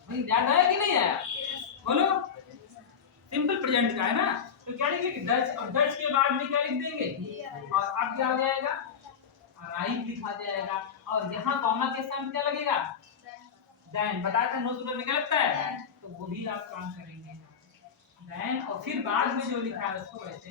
भाई याद आया कि नहीं आया, बोलो, सिंपल प्रेजेंट का है ना, तो क्या लिखेंगे डच, और डच के बाद में क्या लिख देंगे, और अब क्या हो जाएगा, अराइव लिखा जाएगा, और यहाँ कॉमा के साथ क्या लगेगा, देन, बताया था नो सुनर में क्या लगता है, तो वो भी आप काम करेंगे देन, और फिर बाद में जो लिखा है उसको वैसे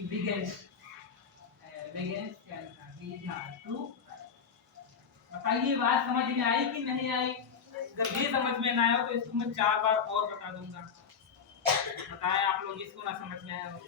begins क्या लिखा है, टू, बताइए बात समझ में आई कि नहीं आई, अगर ये समझ में ना आया हो तो इसको मैं 4 बार और बता दूंगा। बताएं आप लोग इसको ना समझ में आया हो,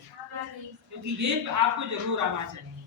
क्योंकि ये आपको जरूर आना चाहिए।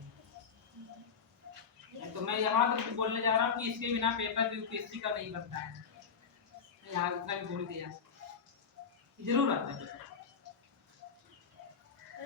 तो मैं यहाँ तक बोलने जा रहा हूँ कि इसके बिना पेपर यूपीएससी का नहीं बनता है। यहाँ इतना भी बोल दिया, जरूर आता है।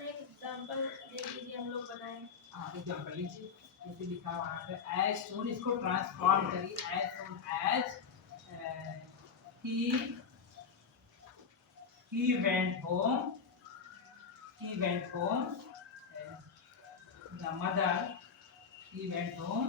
एक एग्जांपल दे दीजिए, हम लोग बनाएं। हाँ एग्जांपल लीजिए, जैसे लिखा हुआ है एज सून, इसको ट्रांसफॉर्म करिए as soon as he went home, the mother, he went home,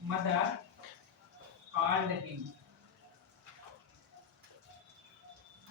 mother called him,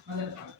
mother called.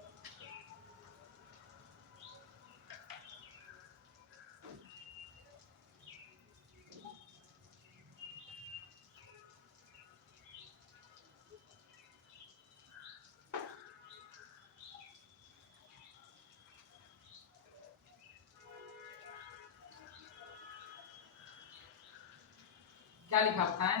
क्या लिखा होता है?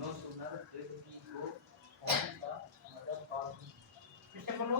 No sooner did he go home, the mother called him. फिर से बोलो।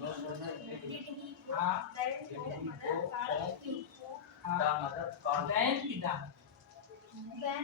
No sooner did he Did he go? हाँ Then go mother home, called him. हाँ the mother called him. then की दा then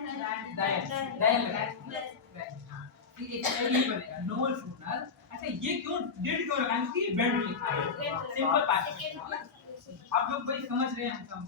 हाँ ये यही बनेगा नो सूनर। अच्छा ये क्यों डिड क्यों लगाएं? क्योंकि वेंट लिखा है, सिंपल पास्ट। आप लोग भाई समझ रहे हैं हम सब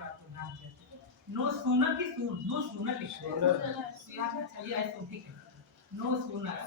बात को ध्यान से। नो सूनर की सून, नो सूनर लिख रहे हैं तो यहाँ पे चाहिए आई तो ठीक है। No sooner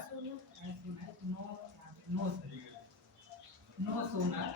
no sooner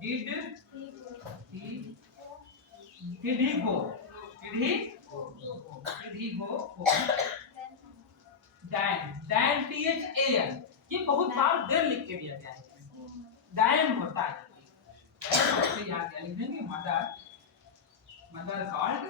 did he go, did he go home, Dan THAN, ये बहुत बार देर लिख के दिया गया है इसमें, Dan होता है ऐसे याद किया लिख देंगे मदर कॉल्ड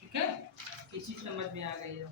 ठीक है। ये चीज समझ में आ गई है।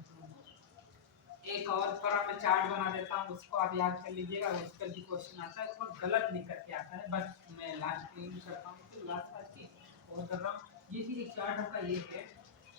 एक और पर मैं चार्ट बना देता हूँ, उसको आप याद कर लीजिएगा, उसका भी क्वेश्चन आता है और गलत लिख करके आता है। बस मैं लास्ट में यूज करता हूँ तो लास्ट की और कर रहा हूँ। ये चीज एक चार्ट आपका ये है,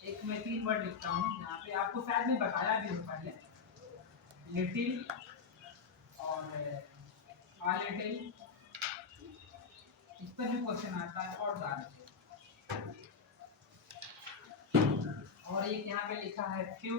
एक मैं 3 वर्ड लिखता हूँ यहाँ पे, आपको शायद मैं बताया भी हूँ पहले, लिटिल और आ लिटिल, इस पर भी क्वेश्चन आता है, और दाल, और एक यहाँ पे लिखा है फ्यू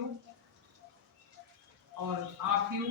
और आ फ्यू,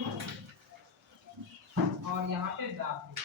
और यहाँ पे दा फ्यू।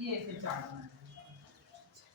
ये ऐसे 4 बनाए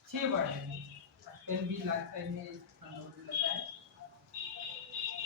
6 वर्ड है, पेन भी लगता है, लगता है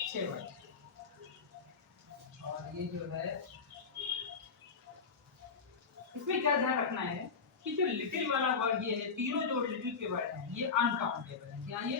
6 वर्ड। और ये जो है इसमें क्या ध्यान रखना है कि जो लिटिल वाला वर्ड ये है, तीनों जो लिटिल के वर्ड हैं ये अनकाउंटेबल है। क्या ये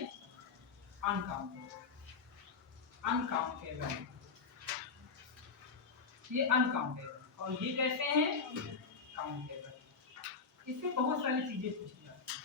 अनकाउंटेबल, अनकाउंटेबल, ये अनकाउंटेबल, और ये कैसे हैं काउंटेबल। इसमें बहुत सारी चीजें पूछी जाती हैं।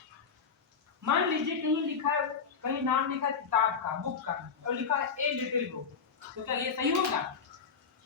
मान लीजिए कहीं लिखा है, कहीं नाम लिखा किताब का, बुक का, और लिखा है ए लिटिल बुक, तो क्या ये सही होगा?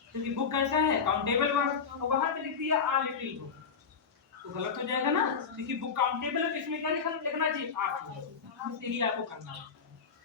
क्योंकि बुक कैसा है काउंटेबल वर्ड, तो वहां पे लिख दिया आ लिटिल बुक तो गलत हो जाएगा ना, क्योंकि बुक काउंटेबल है तो इसमें क्या लिखना चाहिए आप, यही आपको करना है।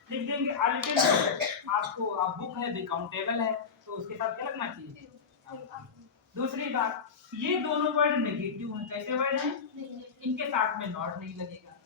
लिख देंगे आ लिटिल आपको, आप बुक है भी काउंटेबल है तो उसके साथ क्या लगना चाहिए। दूसरी बात, ये दोनों वर्ड नेगेटिव हैं, कैसे वर्ड हैं, इनके साथ में नॉट नहीं लगेगा।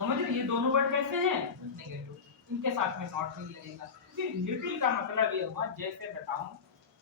समझ रहे, ये दोनों वर्ड कैसे हैं नेगेटिव, इनके साथ में नॉट नहीं लगेगा। लिटिल का मतलब ये हुआ, जैसे बताऊं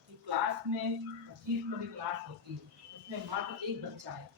कि क्लास में 25 लोगों की क्लास होती है, उसमें मात्र एक बच्चा है,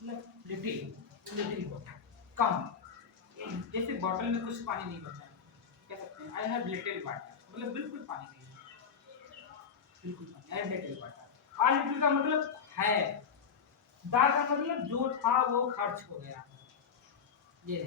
मतलब लिटिल होता है कम, जैसे बॉटल में कुछ पानी नहीं बचा है, कह सकते हैं आई हैव लिटिल वाटर, मतलब बिल्कुल पानी नहीं है, बिल्कुल पानी, I have little water. Uh little का मतलब है, दा का मतलब जो था वो खर्च हो गया, ये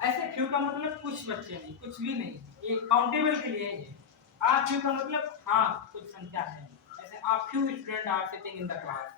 ऐसे फ्यू का मतलब कुछ बच्चे नहीं, कुछ भी नहीं, ये काउंटेबल के लिए है। आ फ्यू का मतलब हाँ कुछ संख्या है, जैसे a few students are sitting in the class,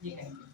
ये कहेंगे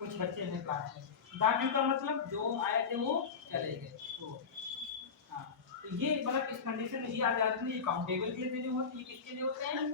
कुछ बच्चे हैं क्लास में। द फ्यू का मतलब जो आए थे वो चले गए, तो हाँ, तो ये मतलब इस कंडीशन में ये आ जाती है, ये काउंटेबल के लिए जो होते हैं, ये किसके लिए होते हैं,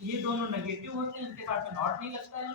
ये दोनों नेगेटिव होते हैं, उनके साथ में नॉट नहीं लगता है,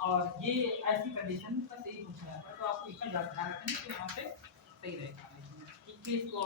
और ये ऐसी कंडीशन का सही पूछा जाता है। तो आपको इतना ज़्यादा ध्यान रखना कि वहाँ पे सही रहेगा। 21 को